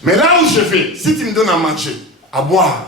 Mais là où je vais, si tu me donnes à manger, à boire,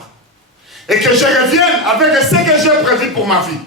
et que je revienne avec ce que j'ai prévu pour ma vie,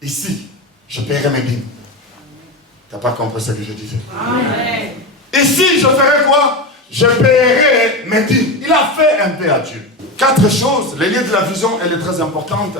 ici, je paierai mes dîmes. Tu n'as pas compris ce que je disais? Amen. Ici, je ferai quoi? Je paierai mes dîmes. Il a fait un peu à Dieu. 4 choses. Le lieu de la vision, elle est très importante.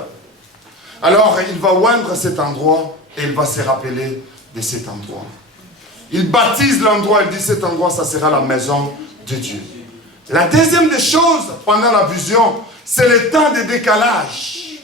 Alors, il va oindre cet endroit et il va se rappeler de cet endroit. Il baptise l'endroit, il dit cet endroit, ça sera la maison de Dieu. La deuxième des choses, pendant la vision, c'est le temps de décalage.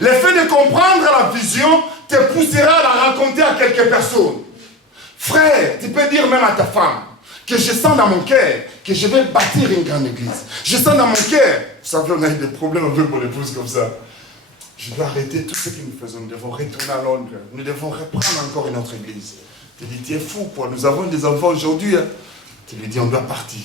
Le fait de comprendre la vision te poussera à la raconter à quelques personnes. Frère, tu peux dire même à ta femme que je sens dans mon cœur que je vais bâtir une grande église. Je sens dans mon cœur, vous savez, on a eu des problèmes avec mon épouse comme ça. Je dois arrêter tout ce que nous faisons. Nous devons retourner à Londres. Nous devons reprendre encore une autre église. Tu dis, tu es fou, quoi. Nous avons des enfants aujourd'hui. Hein. Tu lui dis, on doit partir.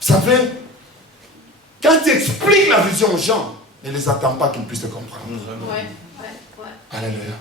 Vous savez, quand tu expliques la vision aux gens, ne les attends pas qu'ils puissent te comprendre. Ouais. Alléluia.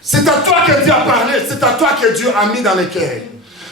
C'est à toi que Dieu a parlé. C'est à toi que Dieu a mis dans les cœurs.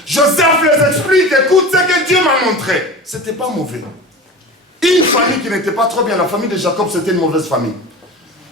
Joseph les explique, écoute ce que Dieu m'a montré. C'était pas mauvais. Une famille qui n'était pas trop bien, la famille de Jacob, c'était une mauvaise famille.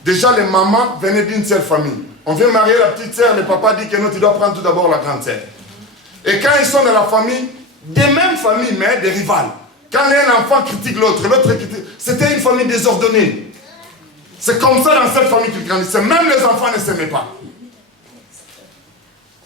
Déjà, les mamans venaient d'une seule famille. On vient marier la petite sœur, le papa dit que non, tu dois prendre tout d'abord la grande sœur. Et quand ils sont dans la famille, des mêmes familles, mais des rivales. Quand un enfant critique l'autre, l'autre critique, c'était une famille désordonnée. C'est comme ça dans cette famille qu'ils grandissaient. Même les enfants ne s'aimaient pas.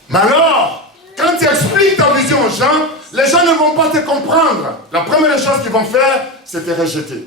Mais alors, quand tu expliques ta vision aux gens, Les gens ne vont pas te comprendre. La première chose qu'ils vont faire, c'est te rejeter.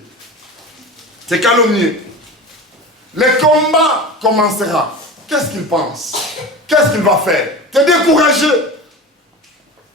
Te calomnier. Le combat commencera. Qu'est-ce qu'il pense? Qu'est-ce qu'il va faire? Te décourager.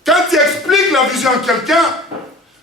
Quand tu expliques la vision à quelqu'un,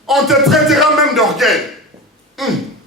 on te traitera même d'orgueil.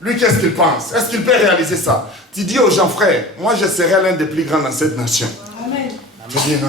Lui, qu'est-ce qu'il pense? Est-ce qu'il peut réaliser ça? Tu dis aux gens, frère, moi je serai l'un des plus grands dans cette nation. Amen. Je dis, non,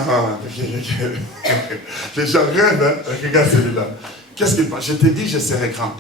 les gens rêvent, hein? Regarde celui-là. Qu'est-ce qu'il pense? Je te dis, je serai grand.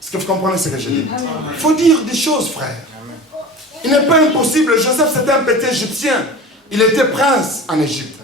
Est-ce que vous comprenez ce que je dis? Il faut dire des choses, frère. Il n'est pas impossible. Joseph, c'était un petit Égyptien. Il était prince en Égypte.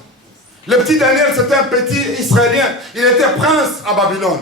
Le petit Daniel, c'était un petit Israélien. Il était prince à Babylone.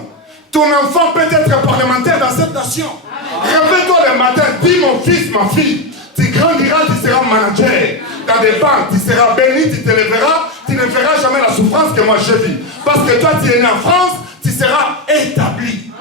Ton enfant peut être parlementaire dans cette nation. Réveille-toi le matin, dis mon fils, ma fille. Tu grandiras, tu seras manager. Dans des banques, tu seras béni, tu te lèveras. Tu ne verras jamais la souffrance que moi je vis. Parce que toi, tu es né en France, tu seras établi.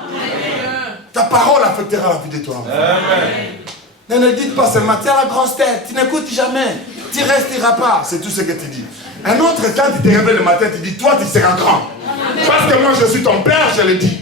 Ta parole affectera la vie de toi. Ne dites pas seulement, tu as la grosse tête, tu n'écoutes jamais, tu ne resteras pas. C'est tout ce que tu dis. Un autre temps, tu te réveilles le matin, tu dis, toi, tu seras grand. Parce que moi, je suis ton père, je le dis.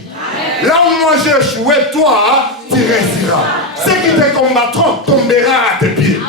Là où moi j'ai échoué, toi, tu resteras. Ceux qui te combattront tomberont à tes pieds.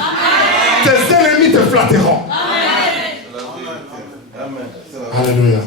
Tes ennemis te flatteront. Alléluia.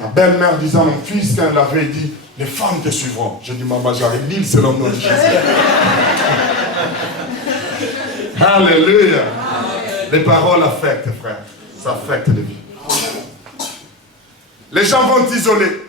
Ma belle-mère disant, mon fils, quand elle l'avait dit, les femmes te suivront. Je dis, maman, j'arrive l'île selon nom de Jésus. Alléluia. Les paroles affectent, frère. Ça affecte les vies. Les gens vont t'isoler.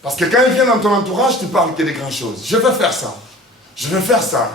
Parce que quand ils viennent dans ton entourage, tu parles que des grandes choses. Je veux faire ça. Je veux faire ça.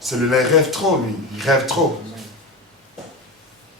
Celui-là, il rêve trop, lui. Il rêve trop.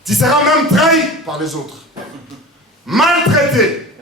Tu seras même trahi par les autres. Maltraité.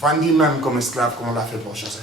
Vendu même comme esclave, comme on l'a fait pour Joseph.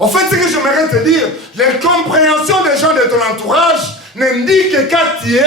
En fait, ce que j'aimerais te dire, l'incompréhension des gens de ton entourage n'indique que quand tu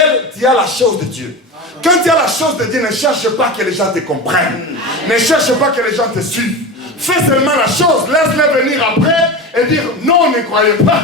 as la chose de Dieu. Quand tu as la chose de Dieu, ne cherche pas que les gens te comprennent. Ne cherche pas que les gens te suivent. Fais seulement la chose, laisse-les venir après et dire non, on ne croyait pas.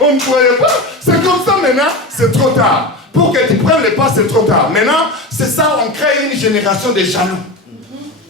On ne croyait pas. C'est comme ça maintenant, c'est trop tard. Pour que tu prennes les pas, c'est trop tard. Maintenant, c'est ça, on crée une génération de jaloux.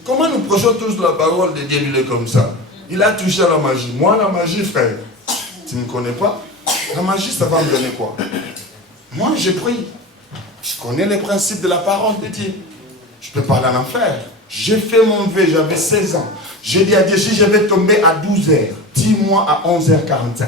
Comment nous projetons tous la parole de Dieu, il est comme ça? Il a touché à la magie. Moi, la magie, frère, tu ne me connais pas? La magie, ça va me donner quoi? Moi, j'ai pris. Je connais les principes de la parole de Dieu. Je peux parler en enfer. J'ai fait mon vœu, j'avais 16 ans. J'ai dit à Dieu, si je vais tomber à 12h, dis-moi à 11h45.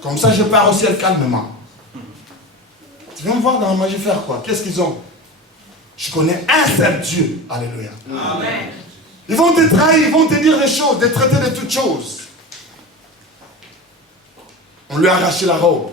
Comme ça, je pars au ciel calmement. Tu viens me voir dans la magie faire quoi? Qu'est-ce qu'ils ont? Je connais un seul Dieu. Alléluia. Amen. Ils vont te trahir, ils vont te dire des choses, te traiter de toutes choses. On lui a arraché la robe.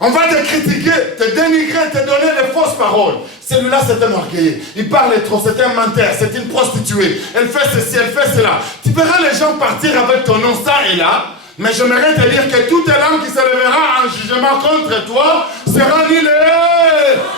On va te critiquer, te dénigrer, te donner des fausses paroles. Celui-là, c'est un orgueilleux. Il parle trop, c'est un menteur, c'est une prostituée. Elle fait ceci, elle fait cela. Tu verras les gens partir avec ton nom, ça et là. Mais j'aimerais te dire que toute langue qui se lèvera en jugement contre toi sera annulée.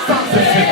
Sans effet.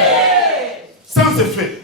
Sans effet.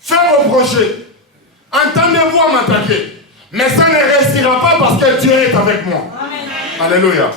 Fais vos projets. Entendez-vous à m'attaquer. Mais ça ne réussira pas parce que Dieu est avec moi. Alléluia.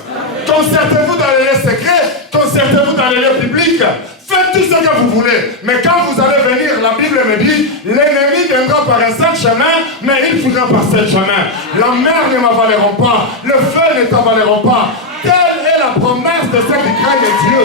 Concertez-vous dans les lieux secrets, concertez-vous dans les lieux publics, faites tout ce que vous voulez. Mais quand vous allez venir, la Bible me dit, l'ennemi viendra par un seul chemin, mais il fuira par seul chemin. La mer ne m'avaleront pas, le feu ne t'avaleront pas. Telle est la promesse de ceux qui craignent Dieu.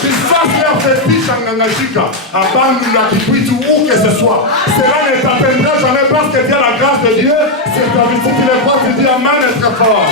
Qu'ils fassent leur fétiche en Ngangajika, à Bangula, Kipuitu, où que ce soit. Cela ne t'atteindra jamais parce que tu as la grâce de Dieu. C'est ta vie, si tu le vois, tu dis Amen et très fort.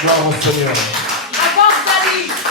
Gloire au Seigneur.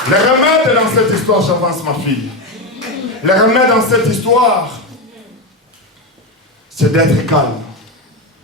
Le remède dans cette histoire, j'avance ma fille. Le remède dans cette histoire, c'est d'être calme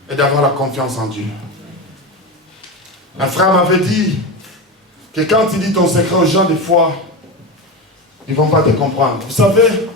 et d'avoir la confiance en Dieu. Un frère m'avait dit que quand tu dis ton secret aux gens, des fois, ils ne vont pas te comprendre. Vous savez,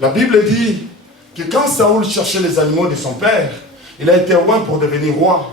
la Bible dit que quand Saoul cherchait les animaux de son père, il a été roi pour devenir roi.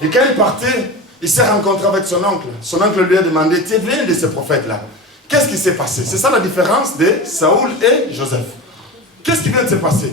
Et quand il partait, il s'est rencontré avec son oncle. Son oncle lui a demandé, tu es l'un de ces prophètes-là. Qu'est-ce qui s'est passé? C'est ça la différence de Saoul et Joseph. Qu'est-ce qui vient de se passer?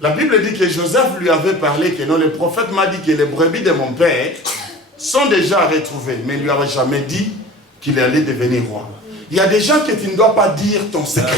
La Bible dit que Joseph lui avait parlé que non, le prophète m'a dit que les brebis de mon père sont déjà retrouvées. Mais il ne lui avait jamais dit qu'il allait devenir roi. Il y a des gens que tu ne dois pas dire ton secret.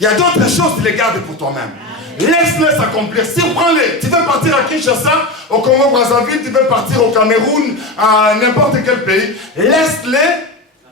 Il y a d'autres choses, tu les gardes pour toi-même. Laisse-les s'accomplir. Si prends-les, tu veux partir à Kinshasa, au Congo-Brazzaville, tu veux partir au Cameroun, à n'importe quel pays, laisse-les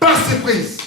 par surprise.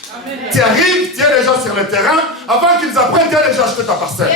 Tu arrives, tu es déjà sur le terrain, avant qu'ils apprennent, tu as déjà acheté ta parcelle.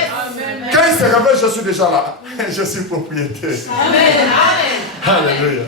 Quand ils se réveillent, je suis déjà là. Je suis propriétaire. Alléluia.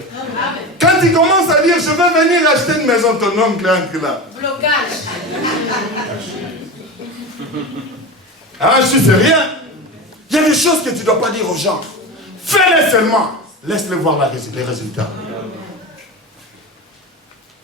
Quand il commence à dire, je vais venir acheter une maison, ton oncle est là. Blocage. Ah, je suis sérieux. Il y a des choses que tu ne dois pas dire aux gens. Fais-les seulement. Laisse-les voir les résultats.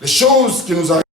Les choses qui nous arrivent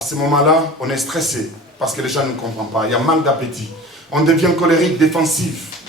à ce moment-là, on est stressé parce que les gens ne comprennent pas. Il y a manque d'appétit. On devient colérique, défensif.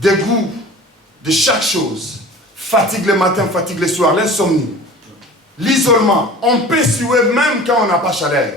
Dégoût de chaque chose. Fatigue le matin, fatigue le soir. L'insomnie. L'isolement. On peut suer même quand on n'a pas chaleur.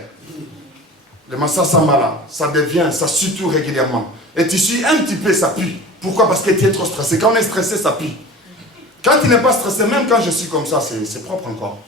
Le massa sambala, ça devient, ça sue tout régulièrement. Et tu sues un petit peu, ça pue. Pourquoi? Parce que tu es trop stressé. Quand on est stressé, ça pue. Quand tu n'es pas stressé, même quand je suis comme ça, c'est propre encore.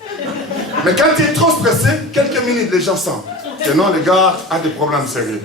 Mais quand tu es trop stressé, quelques minutes, les gens sentent que non, le gars a des problèmes sérieux.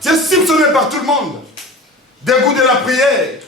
Tu es soupçonné par tout le monde. Dégoût de la prière,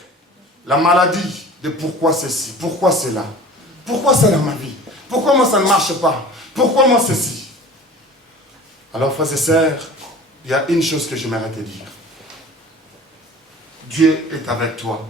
la maladie, de pourquoi ceci, pourquoi cela, pourquoi c'est dans ma vie, pourquoi moi ça ne marche pas, pourquoi moi ceci. Alors frères et sœurs, il y a une chose que j'aimerais te dire. Dieu est avec toi.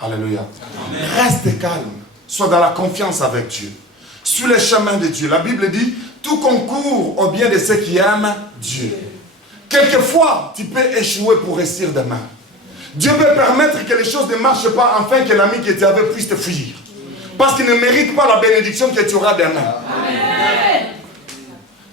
Alléluia. Amen. Reste calme. Sois dans la confiance avec Dieu. Sur les chemins de Dieu. La Bible dit, tout concourt au bien de ceux qui aiment Dieu. Quelquefois, tu peux échouer pour réussir demain. Dieu peut permettre que les choses ne marchent pas afin que l'ami qui était avec puisse te fuir. Parce qu'il ne mérite pas la bénédiction que tu auras demain.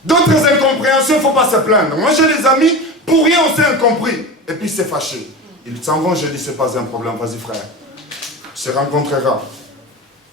D'autres incompréhensions, il ne faut pas se plaindre. Moi j'ai des amis, pour rien on s'est incompris. Et puis c'est fâché. Ils s'en vont, je dis, c'est pas un problème, vas-y frère. On se rencontrera.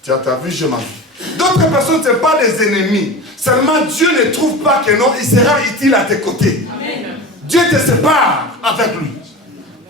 Tu as ta vie, je ma vie. D'autres personnes, ce ne sont pas des ennemis. Seulement Dieu ne trouve pas que non, il sera utile à tes côtés. Amen. Dieu te sépare avec lui.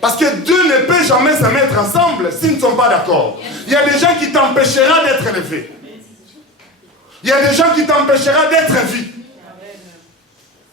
Parce que Dieu ne peut jamais se mettre ensemble s'ils ne sont pas d'accord. Il y a des gens qui t'empêcheront d'être élevé. Il y a des gens qui t'empêcheront d'être vie.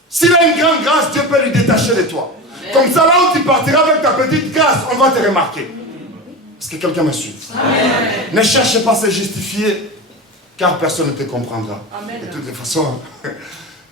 S'il a une grande grâce, Dieu peut lui détacher de toi. Comme ça, là où tu partiras avec ta petite grâce, on va te remarquer. Est-ce que quelqu'un me suit? Ne cherche pas à se justifier, car personne ne te comprendra. Amen. De toutes les façons.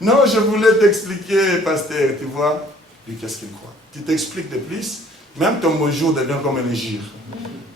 Non, je voulais t'expliquer, pasteur, tu vois. Lui, qu'est-ce qu'il croit? Tu t'expliques de plus, même ton bonjour devient comme un gire.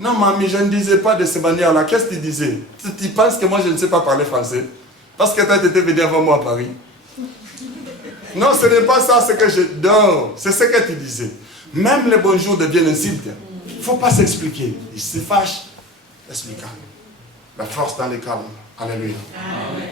Non, mamie, je ne disais pas de cette manière-là. Qu'est-ce que tu disais? Tu penses que moi, je ne sais pas parler français? Parce que toi, tu étais venu avant moi à Paris. Non, ce n'est pas ça ce que je... Non, c'est ce que tu disais. Même les bonjours deviennent insultes. Il ne faut pas s'expliquer. Il se fâche. Explique. La force dans les calmes. Alléluia. Amen.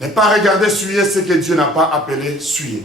Ne pas regarder suyer ce que Dieu n'a pas appelé suyer.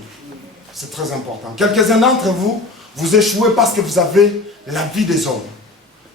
C'est très important. Quelques-uns d'entre vous, vous échouez parce que vous avez la vie des hommes.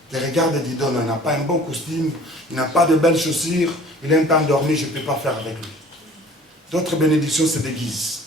Tu regardes et dis, non, il n'a pas un bon costume, il n'a pas de belles chaussures, il est un peu endormi, je ne peux pas faire avec lui. D'autres bénédictions se déguisent.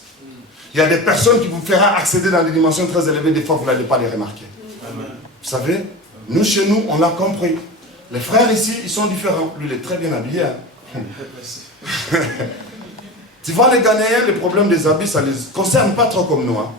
Il y a des personnes qui vous feront accéder dans des dimensions très élevées, des fois vous n'allez pas les remarquer. Amen. Vous savez, nous chez nous, on l'a compris. Les frères ici, ils sont différents. Lui, il est très bien habillé. Hein. Tu vois, les Ghanéens, les problèmes des habits, ça ne les concerne pas trop comme nous. Hein.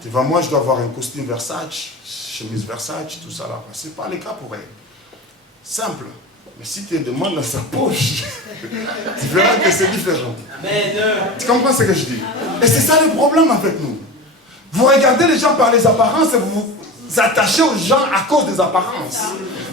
Tu vois, moi, je dois avoir un costume Versace, chemise Versace, tout ça là. Ce n'est pas le cas pour eux. Simple. Mais si tu demandes dans sa poche, tu verras que c'est différent. Amen. Tu comprends ce que je dis? Et c'est ça le problème avec nous. Vous regardez les gens par les apparences et vous vous attachez aux gens à cause des apparences.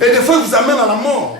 Et des fois, ils vous amènent à la mort.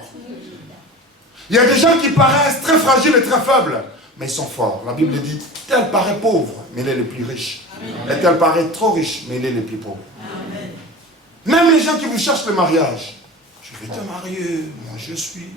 Il y a des gens qui paraissent très fragiles et très faibles, mais ils sont forts. La Bible dit, tel paraît pauvre, mais il est le plus riche. Amen. Et tel paraît trop riche, mais il est le plus pauvre. Amen. Même les gens qui vous cherchent le mariage. Je vais te marier, moi je suis.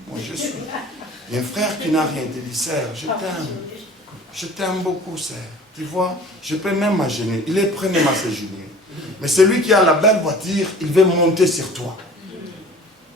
Il y a un frère qui n'a rien, il te dit, sœur, je t'aime beaucoup, sœur. Tu vois, je peux même m'agéner. Il est prêt même à se gêner. Mais celui qui a la belle voiture, il veut monter sur toi.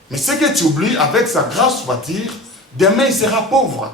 Mais ce que tu oublies, avec sa grasse voiture, demain il sera pauvre.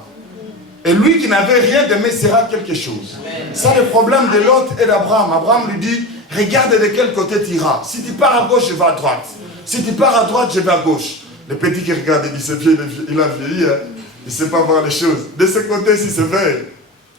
Et lui qui n'avait rien, demain il sera quelque chose. Ça, le problème de Lot et d'Abraham. Abraham lui dit, regarde de quel côté tu iras. Si tu pars à gauche, je vais à droite. Si tu pars à droite, je vais à gauche. Le petit qui regarde, il dit, c'est vieux, il a vieilli. Hein. Il ne sait pas voir les choses. De ce côté-ci, c'est vrai.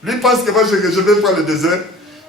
Lui pense que moi, je vais prendre le désert.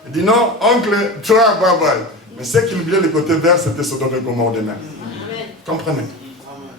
Il dit non, oncle, toi, bye bye. Mais ce qu'il oubliait le côté vert, c'était Sodome et Gomorrhe de même. Comprenez?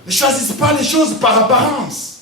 Ne choisissez pas les choses par apparence.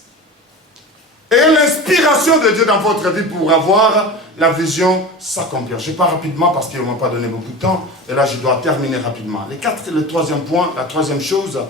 Et l'inspiration de Dieu dans votre vie pour avoir la vision s'accomplir. Je pars rapidement parce qu'il ne m'a pas donné beaucoup de temps. Et là, je dois terminer rapidement. Le troisième point, la troisième chose,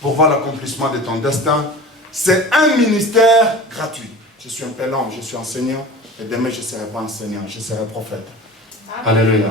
pour voir l'accomplissement de ton destin, c'est un ministère gratuit. Je suis un peu lent, je suis enseignant. Et demain, je ne serai pas enseignant, je serai prophète. Amen. Alléluia.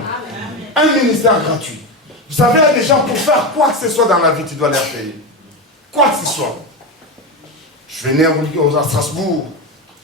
Amen. Un ministère gratuit. Vous savez, il y a des gens, pour faire quoi que ce soit dans la vie, tu dois les payer. Quoi que ce soit. Je venais à Strasbourg.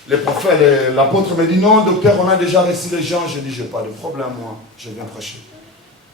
Les prophètes, l'apôtre me dit, non, docteur, on a déjà reçu les gens. Je dis, je n'ai pas de problème, moi. Je viens prêcher.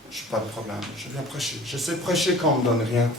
Je n'ai pas de problème. Je viens prêcher. Je sais prêcher quand on ne me donne rien.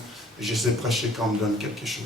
Et je sais prêcher quand on me donne quelque chose.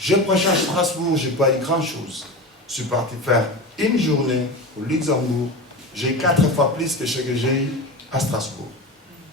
J'ai prêché à Strasbourg, je n'ai pas eu grand-chose. Je suis parti faire une journée au Luxembourg. J'ai 4 fois plus que ce que j'ai eu à Strasbourg.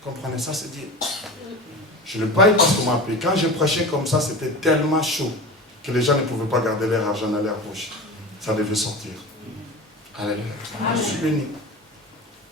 Comprenez, ça c'est Dieu. Je ne l'ai pas eu parce qu'on m'a appelé. Quand j'ai prêché comme ça, c'était tellement chaud que les gens ne pouvaient pas garder leur argent dans leur poche. Ça devait sortir. Alléluia. Je suis béni.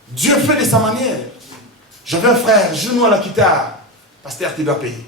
Dieu fait de sa manière. J'avais un frère, genou à la guitare. Pasteur, tu dois payer.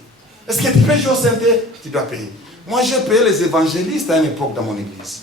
Est-ce que tu peux jouer au synthé? Tu dois payer. Moi, j'ai payé les évangélistes à une époque dans mon église.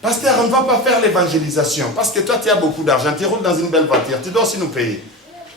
Pasteur, on ne va pas faire l'évangélisation parce que toi, tu as beaucoup d'argent. Tu roules dans une belle voiture. Tu dois aussi nous payer.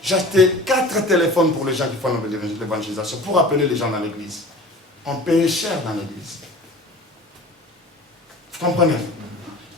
J'ai acheté 4 téléphones pour les gens qui font l'évangélisation pour appeler les gens dans l'église. On payait cher dans l'église. Vous comprenez?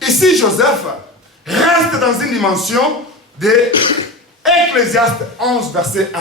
Ici, Joseph reste dans une dimension de Ecclésiaste 11, verset 1.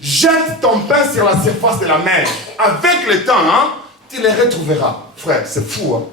Jette ton pain sur la surface de la mer. Avec le temps, tu les retrouveras. Frère, c'est fou.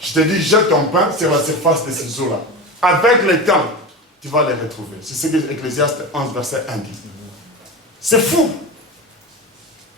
Je te dis, jette ton pain sur la surface de ces eaux-là. Avec le temps, tu vas les retrouver. C'est ce que Ecclésiaste 11, verset 1 dit. C'est fou.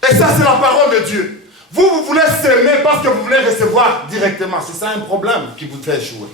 Et ça, c'est la parole de Dieu. Vous voulez s'aimer parce que vous voulez recevoir directement. C'est ça un problème qui vous fait échouer.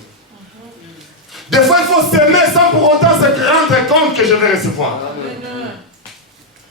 Des fois, il faut s'aimer sans pour autant se rendre compte que je vais recevoir.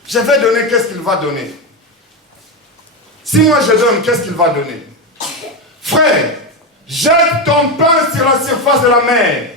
Je vais donner, qu'est-ce qu'il va donner? Si moi je donne, qu'est-ce qu'il va donner? Frère, jette ton pain sur la surface de la mer.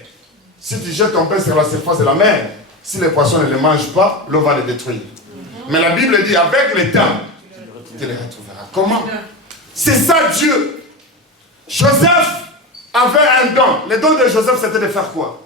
Si tu jettes ton pain sur la surface de la mer, si les poissons ne les mangent pas, l'eau va les détruire. Mais la Bible dit, avec le temps, tu les retrouveras. Comment? C'est ça Dieu. Joseph avait un don. Le don de Joseph, c'était de faire quoi?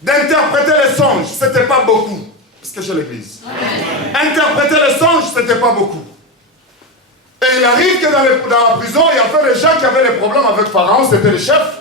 D'interpréter les songes. Ce n'était pas beaucoup. Parce que j'ai l'église. Interpréter les songes, ce n'était pas beaucoup. Et il arrive que dans la prison, il y avait des gens qui avaient des problèmes avec Pharaon, c'était les chefs.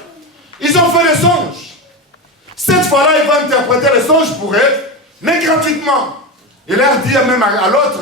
Ils ont fait des songes. Cette fois-là, il va interpréter les songes pour eux, mais gratuitement. Il leur dit même à l'autre,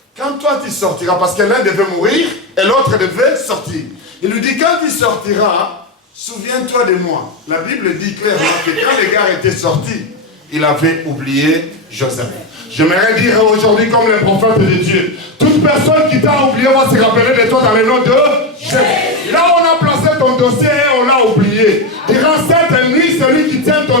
quand toi tu sortiras, parce que l'un devait mourir et l'autre devait sortir. Il lui dit, quand tu sortiras, souviens-toi de moi. La Bible dit clairement que quand les gars étaient sortis, il avait oublié Joseph. J'aimerais dire aujourd'hui comme le prophète de Dieu, toute personne qui t'a oublié va se rappeler de toi dans le nom de Jésus. Là on a placé ton dossier et on l'a oublié. Durant cette nuit, celui qui tient ton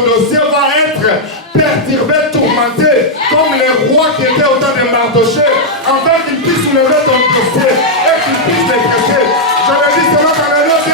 dossier va être perturbé, tourmenté, comme les rois qui étaient au temps de Mardochée, afin qu'il puisse soulever ton dossier et qu'il puisse les traiter. Je le dis cela dans le nom de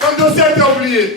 ton dossier a été oublié.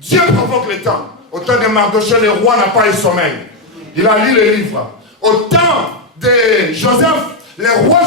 Dieu provoque le temps. Au temps de Mardochée, le roi n'a pas eu sommeil. Il a lu le livre. Au temps de Joseph, le roi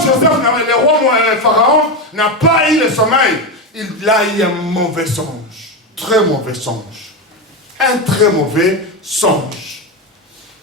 Pharaon n'a pas eu le sommeil. Il a eu un mauvais songe. Très mauvais songe. Un très mauvais songe.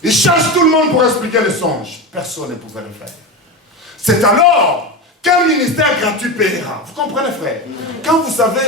Il cherche tout le monde pour expliquer le songe. Personne ne pouvait le faire. C'est alors qu'un ministère gratuit paiera. Vous comprenez, frère? Quand vous savez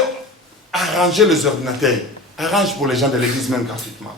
arranger les ordinateurs, arrange pour les gens de l'église même gratuitement.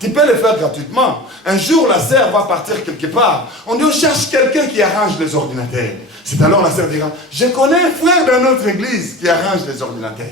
Tu peux le faire gratuitement. Un jour, la sœur va partir quelque part. On dit, on cherche quelqu'un qui arrange les ordinateurs. C'est alors la sœur dira, je connais un frère dans notre église qui arrange les ordinateurs.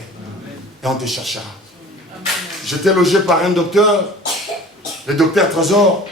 Et on te cherchera. J'étais logé par un docteur, le docteur Trésor.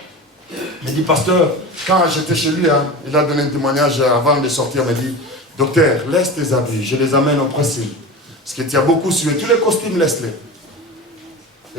Il me dit, pasteur, quand j'étais chez lui, il a donné un témoignage avant de sortir. Il m'a dit, docteur, laisse tes habits, je les amène au Brésil. Parce que tu as beaucoup sué. Tous les costumes, laisse-les.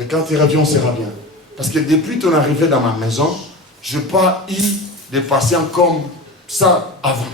Et quand tu reviens, on sera bien. Parce que depuis ton arrivée dans ma maison, je n'ai pas eu des patients comme ça avant.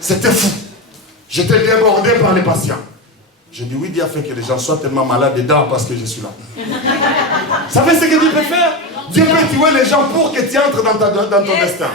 C'était fou. J'étais débordé par les patients. J'ai dit, oui, Dieu a fait que les gens soient tellement malades dedans parce que je suis là. Vous savez ce que Dieu peut faire? Dieu peut tuer les gens pour que tu entres dans ton destin.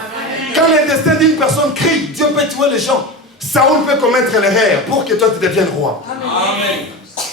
Quand le destin d'une personne crie, Dieu peut tuer les gens. Saoul peut commettre l'erreur pour que toi tu deviennes roi. Amen.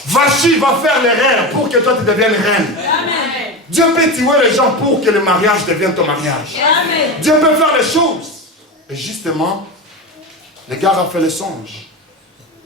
Vachi va faire l'erreur pour que toi tu deviennes reine. Amen. Dieu peut tuer les gens pour que le mariage devienne ton mariage. Amen. Dieu peut faire les choses. Et justement, le gars a fait le songe.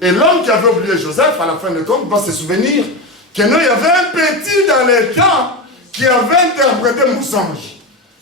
Et l'homme qui avait oublié Joseph, à la fin de compte, va se souvenir qu'il y avait un petit dans les temps qui avait interprété mon songe.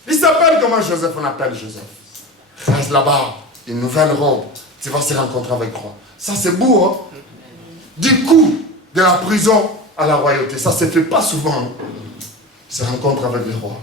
Il s'appelle comment Joseph? On appelle Joseph. Reste là-bas, une nouvelle robe. Tu vas se rencontrer avec roi. Ça c'est beau, hein? Du coup, de la prison à la royauté. Ça ne se fait pas souvent. Se rencontre avec le roi.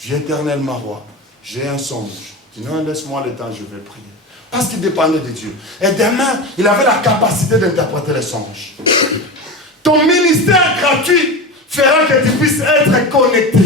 Dieu éternel, ma roi. J'ai un songe. Dis non, laisse-moi le temps, je vais prier. Parce qu'il dépendait de Dieu. Et demain, il avait la capacité d'interpréter les songes. Ton ministère gratuit fera que tu puisses être connecté.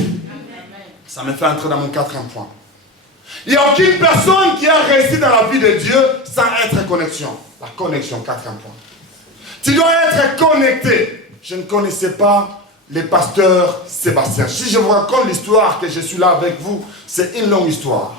Ça me fait entrer dans mon quatrième point. Il n'y a aucune personne qui a réussi dans la vie de Dieu sans être connexion. La connexion, quatrième point. Tu dois être connecté. Je ne connaissais pas le pasteur Sébastien. Si je vous raconte l'histoire que je suis là avec vous, c'est une longue histoire.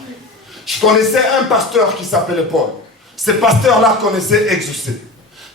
Je connaissais un pasteur qui s'appelait Paul. Ce pasteur-là connaissait Exaucé.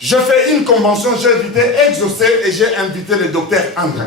J'ai fait une convention, j'ai invité Exaucé et j'ai invité le docteur André.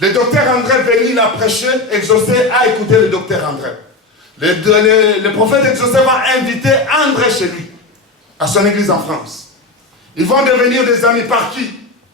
Le docteur André venait, il a prêché, Exaucé a écouté le docteur André. Le prophète Exaucé va inviter André chez lui, à son église en France. Ils vont devenir des amis par qui?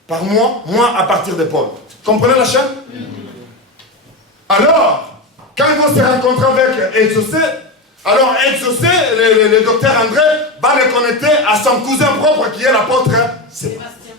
Par moi à partir de Paul. Comprenez la chaîne? Alors, quand ils vont se rencontrer avec Exaucé, alors Exaucé, le docteur André, va le connecter à son cousin propre qui est l'apôtre Sébastien.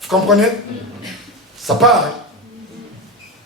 Vous comprenez? Ça part. Hein?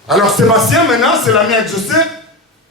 Alors Sébastien, maintenant, c'est l'ami Exaucé.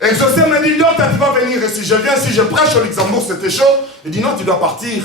Exaucé me dit, non, tu vas venir ici. Je viens, si je prêche au Luxembourg, c'était chaud. Il dit, non, tu dois partir.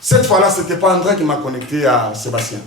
Cette fois-là, ce n'était pas André qui m'a connecté à Sébastien.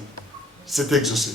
C'était Exaucé.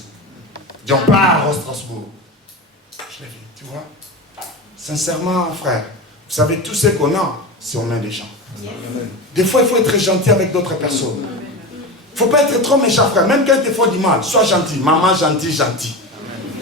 Il dit, on part au Strasbourg. Je l'ai vu, tu vois. Sincèrement, frère, vous savez, tout ce qu'on a, c'est on a des gens. Des fois, il faut être gentil avec d'autres personnes. Il ne faut pas être trop méchant, frère. Même quand il te faut du mal, sois gentil. Maman, gentil.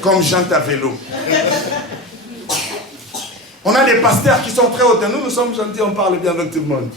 Comme Jean à vélo. On a des pasteurs qui sont très hauts. Nous sommes gentils, on parle bien avec tout le monde.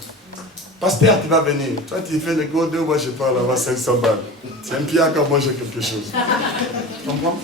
Pasteur, tu vas venir. Toi, tu fais le gros 2, moi je parle là-bas 500 balles. C'est un pied quand moi j'ai quelque chose. Tu comprends?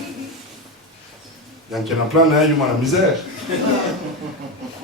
Il y en a plein, il y a la misère.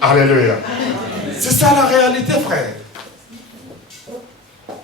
Alléluia. C'est ça la réalité, frère.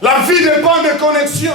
La vie dépend de connexion.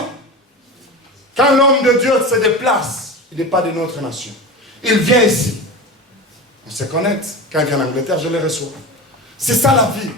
Quand l'homme de Dieu se déplace, il n'est pas de notre nation. Il vient ici. On se connecte. Quand il vient en Angleterre, je les reçois. C'est ça la vie.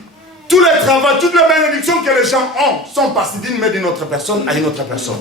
Tous les travaux, toutes les bénédictions que les gens ont sont passées d'une main d'une autre personne à une autre personne.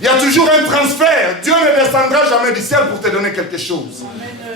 Il y a toujours un transfert. Dieu ne descendra jamais du ciel pour te donner quelque chose.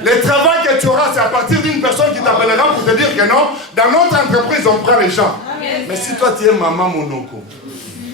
Le travail que tu auras, c'est à partir d'une personne qui t'appellera pour te dire que non, dans notre entreprise, on prend les gens. Mais si toi, tu es maman monoko,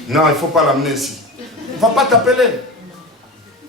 non, il ne faut pas l'amener ici. Il ne va pas t'appeler.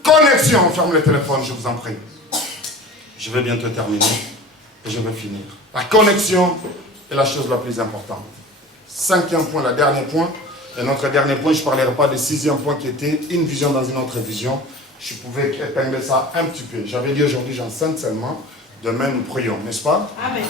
Connexion, on ferme le téléphone, je vous en prie. Je vais bientôt terminer et je vais finir. La connexion est la chose la plus importante. Cinquième point, le dernier point. Et notre dernier point, je ne parlerai pas du sixième point qui était une vision dans une autre vision. Je pouvais épingler ça un petit peu. J'avais dit aujourd'hui, j'enseigne seulement. Demain, nous prions, n'est-ce pas? Amen.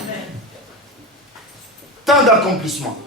Tant d'accomplissements.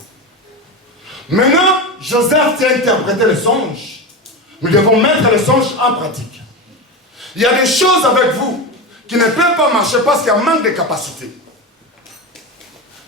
Maintenant, Joseph tient interprété le songe. Nous devons mettre le songe en pratique. Il y a des choses avec vous qui ne peuvent pas marcher parce qu'il y a un manque de capacité.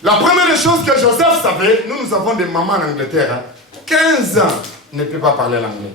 La première chose que Joseph savait, nous avons des mamans en Angleterre, hein, 15 ans, ne peut pas parler l'anglais.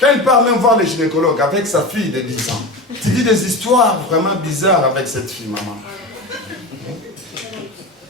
Quand il part même voir les gynécologues avec sa fille de 10 ans, tu dis des histoires vraiment bizarres avec cette fille, maman.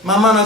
Maman,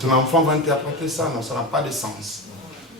ton enfant va interpréter ça, non, ça n'a pas de sens.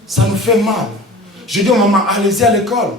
Ça nous fait mal. Je dis aux mamans, allez-y à l'école.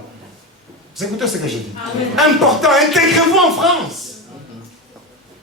Vous écoutez ce que je dis? Important, intégrez-vous en France.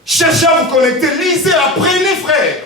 Cherchez à vous connecter, lisez, apprenez, frère.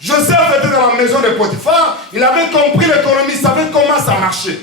Joseph était dans la maison de Potiphar, il avait compris l'économie, il savait comment ça marchait.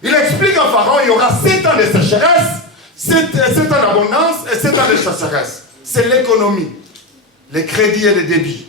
Il explique à Pharaon, il y aura 7 ans de sécheresse, 7 ans d'abondance et 7 ans de sécheresse. C'est l'économie, les crédits et les débits.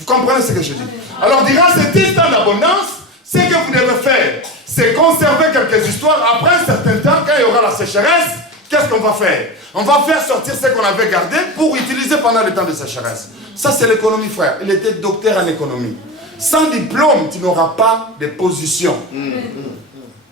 Vous comprenez ce que je dis? Alors, durant ce temps d'abondance, ce que vous devez faire, c'est conserver quelques histoires. Après un certain temps, quand il y aura la sécheresse, qu'est-ce qu'on va faire? On va faire sortir ce qu'on avait gardé pour utiliser pendant le temps de sécheresse. Ça, c'est l'économie, frère. Il était docteur en économie. Sans diplôme, tu n'auras pas de position.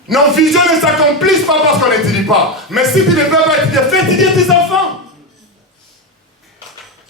Nos visions ne s'accomplissent pas parce qu'on n'étudie pas. Mais si tu ne veux pas étudier, fais étudier tes enfants.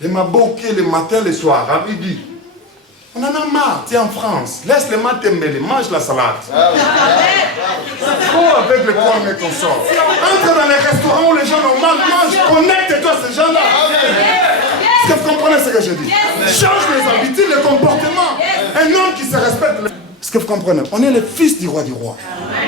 Il m'a boqué le matin, le soir, à midi. On en a marre, tu es en France. Laisse les maths mêler, mange la salade. Trop avec le poids mais qu'on sort. Entre dans les restaurants où les gens normaux mangent, connecte-toi à ces gens-là. Est-ce que vous comprenez ce que je dis? Change les habitudes, les comportements. Un homme qui se respecte. Est-ce que vous comprenez? On est les fils du roi,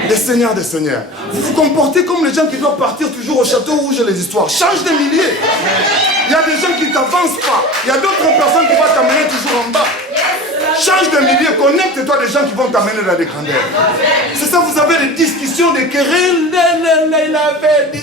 les seigneurs des seigneurs. Vous vous comportez comme les gens qui doivent partir toujours au château rouge et les histoires. Change de milliers. Il y a des gens qui ne t'avancent pas. Il y a d'autres personnes qui vont t'amener toujours en bas. Change de milieu, connecte-toi des gens qui vont t'amener dans des grandeurs. C'est ça, vous avez des discussions, des querelles.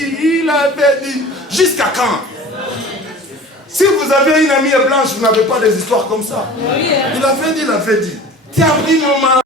Il avait dit. Jusqu'à quand? Si vous avez une amie blanche, vous n'avez pas des histoires comme ça. Il avait dit. Tu as pris mon mari.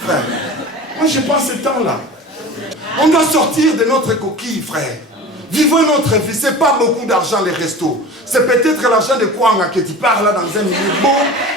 Frère, moi je pense ce temps-là. On doit sortir de notre coquille, frère. Vivons notre vie, c'est pas beaucoup d'argent les restos. C'est peut-être l'argent de Kwanga que tu pars là dans un milieu beau,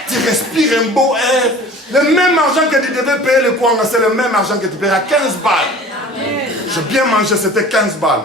tu respires un beau air. Le même argent que tu devais payer le Kwanga, c'est le même argent que tu paieras 15 balles. J'ai bien mangé, c'était 15 balles.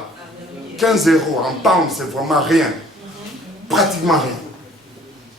15 euros en pound, c'est vraiment rien. Pratiquement rien.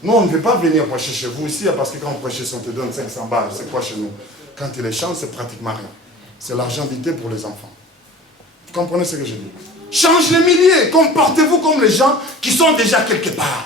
Nous, on ne veut pas venir prêcher chez vous ici, parce que quand on prêche, on te donne 500 balles. C'est quoi chez nous? Quand tu les changes, c'est pratiquement rien. C'est l'argent d'idée pour les enfants. Vous comprenez ce que je dis? Change les milliers. Comportez-vous comme les gens qui sont déjà quelque part.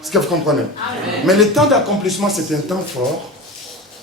Est-ce que vous comprenez? Amen. Mais le temps d'accomplissement, c'est un temps fort.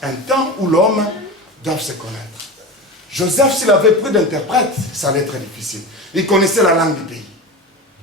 Un temps où l'homme doit se connaître. Joseph, s'il avait pris d'interprète, ça allait être très difficile. Il connaissait la langue du pays.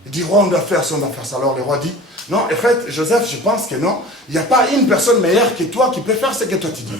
Il dit, roi, on doit faire ça, on doit faire ça. Alors le roi dit, non, en fait, Joseph, je pense que non. Il n'y a pas une personne meilleure que toi qui peut faire ce que toi tu dis.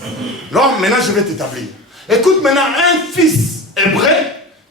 Non, maintenant je vais t'établir. Écoute maintenant, un fils hébreu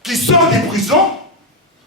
qui sort de prison,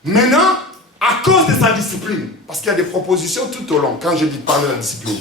maintenant, à cause de sa discipline, parce qu'il y a des propositions tout au long, quand je dis parler de la discipline.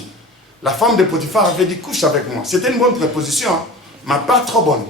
La femme de Potiphar avait dit, couche avec moi. C'était une bonne proposition, hein, mais pas trop bonne.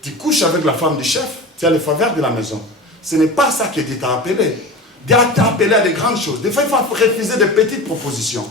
Tu couches avec la femme du chef, tu as les faveurs de la maison. Ce n'est pas ça que Dieu t'a appelé. Dieu t'a appelé à des grandes choses. Des fois, il faut refuser des petites propositions.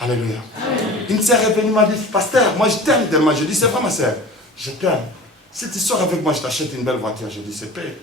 Alléluia. Une sœur est venue, m'a dit, pasteur, moi je t'aime tellement. Je dis, c'est vrai ma sœur, je t'aime. Si tu sors avec moi, je t'achète une belle voiture. Je dis, c'est paix.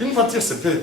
Une voiture, c'est paix.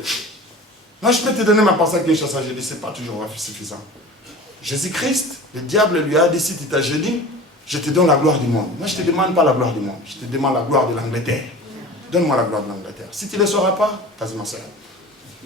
Moi, je peux te donner ma pensée avec une chose. Je dis, c'est pas toujours suffisant. Jésus-Christ, le diable lui a dit, si tu t'as gêné, je te donne la gloire du monde. Moi, je ne te demande pas la gloire du monde. Je te demande la gloire de l'Angleterre. Donne-moi la gloire de l'Angleterre. Si tu ne le sauras pas, vas-y ma soeur.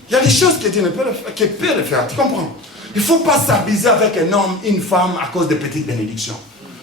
Il y a des choses que Dieu ne peut le faire. Tu comprends? Il ne faut pas s'abuser avec un homme, une femme à cause de petites bénédictions.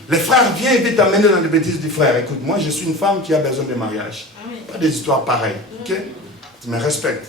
Les frères viennent et t'amener dans les bêtises du frère. Écoute, moi je suis une femme qui a besoin de mariage. Pas des histoires pareilles. Ok? Tu me respectes.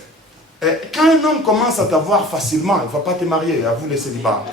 Et quand un homme commence à t'avoir facilement, il ne va pas te marier, à vous les célibats.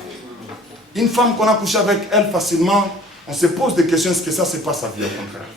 Une femme qu'on a couché avec elle facilement, on se pose des questions, est-ce que ça c'est pas sa vie au contraire?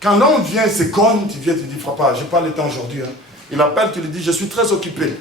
Quand l'homme vient, c'est con, tu viens, tu dis, papa, je n'ai pas le temps aujourd'hui. Hein. Il appelle, tu lui dis, je suis très occupé.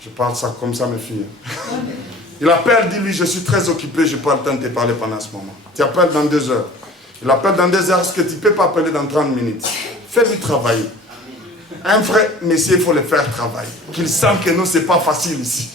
Je parle ça comme ça, mes filles. Il appelle, dis-lui, je suis très occupé, je n'ai pas le temps de te parler pendant ce moment. Tu appelles dans 2 heures. Il appelle dans 2 heures, est-ce que tu ne peux pas appeler dans 30 minutes? Fais-lui travailler. Un vrai monsieur, il faut le faire travailler. Qu'il sache que nous, ce n'est pas facile ici.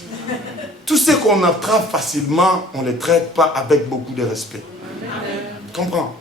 Tout ce qu'on attrape facilement, on ne les traite pas avec beaucoup de respect. Tu comprends?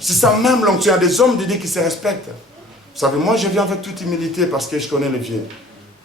C'est ça même l'onction. Il y a des hommes de Dieu qui se respectent. Vous savez, moi je viens avec toute humilité parce que je connais les vieux.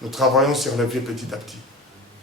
Nous travaillons sur les vieux petit à petit.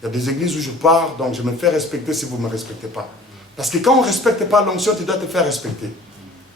Il y a des églises où je pars, donc je me fais respecter si vous ne me respectez pas. Parce que quand on ne respecte pas l'onction, tu dois te faire respecter.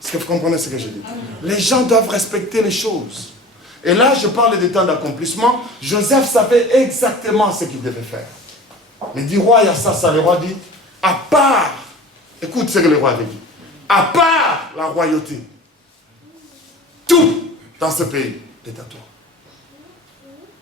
Est-ce que vous comprenez ce que je dis? Les gens doivent respecter les choses. Et là, je parle des temps d'accomplissement. Joseph savait exactement ce qu'il devait faire. Mais dit, roi, il y a ça, le roi dit, à part, écoute ce que le roi avait dit. À part la royauté, tout dans ce pays est à toi.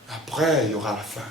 Après, il y aura la fin.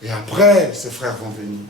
Et après, ses frères vont venir.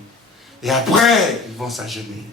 Et après, ils vont s'agenouiller.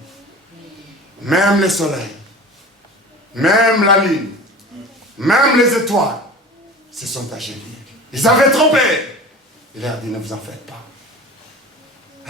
Même le soleil, même la lune, même les étoiles se sont agenouillées. Ils avaient trop peur. Il leur a dit, ne vous en faites pas.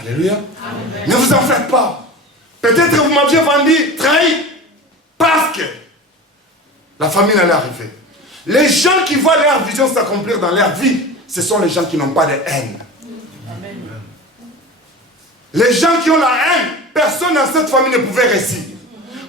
Alléluia. Amen. Ne vous en faites pas. Peut-être que vous m'aviez vendu, trahi, parce que la famine allait arriver. Les gens qui voient leur vision s'accomplir dans leur vie, ce sont les gens qui n'ont pas de haine. Amen. Les gens qui ont la haine, personne dans cette famille ne pouvait réussir.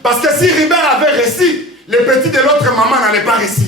Parce que si Ribert avait réussi, les petits de l'autre maman n'allaient pas réussir.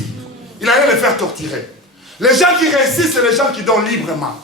Il allait les faire torturer. Les gens qui réussissent, c'est les gens qui donnent librement.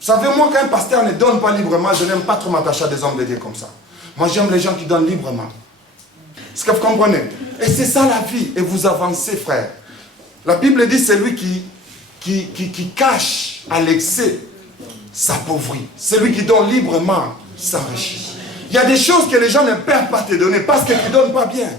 Vous savez, moi, quand un pasteur ne donne pas librement, je n'aime pas trop m'attacher à des hommes de Dieu comme ça. Moi, j'aime les gens qui donnent librement. Est-ce que vous comprenez? Et c'est ça la vie. Et vous avancez, frère. La Bible dit, c'est lui qui cache à l'excès s'appauvrit. Celui qui donne librement s'enrichit. Il y a des choses que les gens ne peuvent pas te donner parce que tu ne donnes pas bien.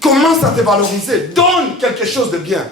Commence à te valoriser. Donne quelque chose de bien.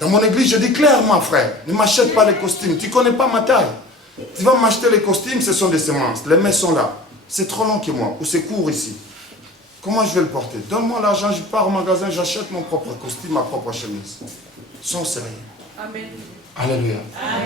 Dans mon église, je dis clairement, frère, ne m'achète pas les costumes. Tu ne connais pas ma taille. Tu vas m'acheter les costumes, ce sont des semences. Les mains sont là. C'est trop long que moi. Ou c'est court ici. Comment je vais le porter? Donne-moi l'argent, je pars au magasin, j'achète mon propre costume, ma propre chemise. Sans sérieux. Amen. Alléluia.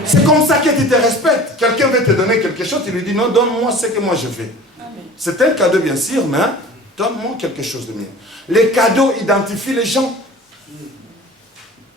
C'est comme ça que tu te respectes. Quelqu'un veut te donner quelque chose, tu lui dis non, donne-moi ce que moi je veux. C'est un cadeau bien sûr, mais donne-moi quelque chose de mieux. Les cadeaux identifient les gens.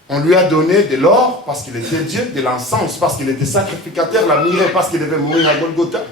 On lui a donné de l'or parce qu'il était Dieu, de l'encens parce qu'il était sacrificateur, la myrrhe parce qu'il devait mourir à Golgotha.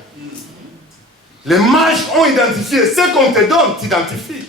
Les mages ont identifié. Ce qu'on te donne, tu identifies.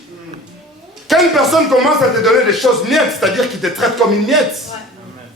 Quand une personne commence à te donner des choses miettes, c'est-à-dire qu'il te traite comme une miette.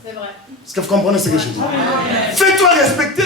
C'est vrai. Est-ce que vous comprenez ce que je dis? Fais-toi respecter.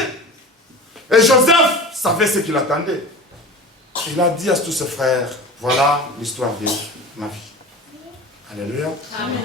Et Joseph savait ce qu'il attendait. Il a dit à tous ses frères, voilà l'histoire de ma vie. Alléluia.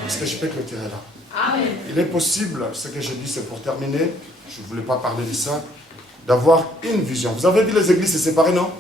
Est-ce que je peux clôturer là? Amen. Il est possible, ce que je dis c'est pour terminer, je ne voulais pas parler de ça, d'avoir une vision. Vous avez vu les églises se séparer, non?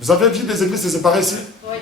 Vous avez vu des églises se séparer ici? Oui.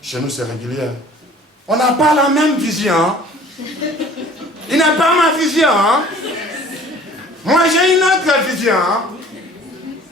Chez nous c'est régulier. On n'a pas la même vision. Hein? Il n'a pas ma vision. Hein? Moi j'ai une autre vision. Hein?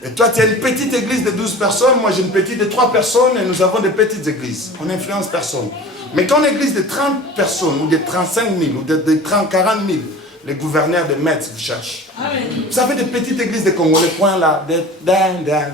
Et toi tu as une petite église de 12 personnes, moi j'ai une petite de 3 personnes et nous avons des petites églises. On n'influence personne. Mais quand une église de 30 personnes, ou de 35 000, ou de 30, 40 000, les gouverneurs de Metz vous cherchent. Amen. Vous avez des petites églises de Congolais, point là, de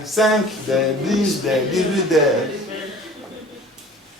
5, de 10, de 18, de...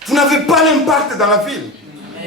Vous n'avez pas l'impact dans la ville.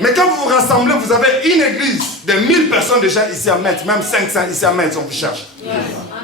Mais quand vous vous rassemblez, vous avez une église de 1000 personnes déjà ici à Metz, même 500 ici à Metz, on vous cherche.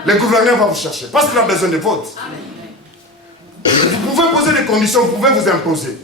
Le gouverneur va vous chercher, parce qu'il a besoin de votes. Vous pouvez poser des conditions, vous pouvez vous imposer.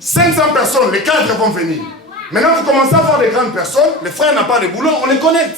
500 personnes, les cadres vont venir. Maintenant, vous commencez à voir des grandes personnes, les frères n'ont pas de boulot, on les connecte.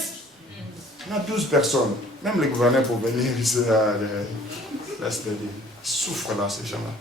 On a 12 personnes. Même les gouverneurs pour venir, ils souffrent là, ces gens-là.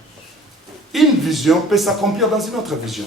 Une vision peut s'accomplir dans une autre vision.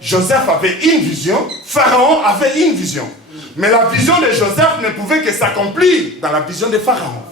Joseph avait une vision, Pharaon avait une vision. Mais la vision de Joseph ne pouvait que s'accomplir dans la vision de Pharaon.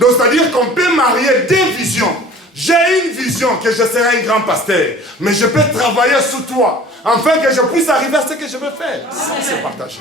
Donc, c'est-à-dire qu'on peut marier deux visions. J'ai une vision que je serai un grand pasteur, mais je peux travailler sous toi, afin que je puisse arriver à ce que je veux faire. Ça, c'est partagé.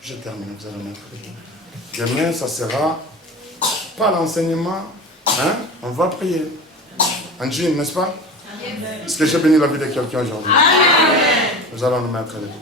Je termine, vous allez mettre. Demain, ça sera pas l'enseignement, hein? On va prier. Angie, n'est-ce pas? Est-ce que j'ai béni la vie de quelqu'un aujourd'hui? Nous allons nous mettre les deux.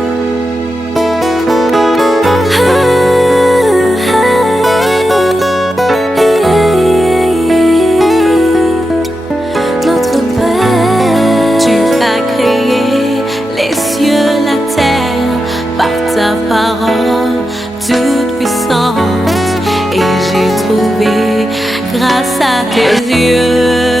Grâce à tes yeux,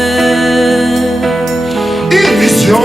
une vision,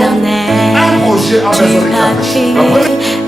un projet à tu as créé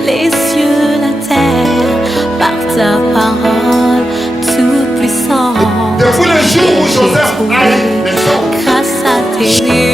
les cieux, la terre, par ta parole toute puissante. Depuis le jour où Joseph a eu les grâce à tes yeux.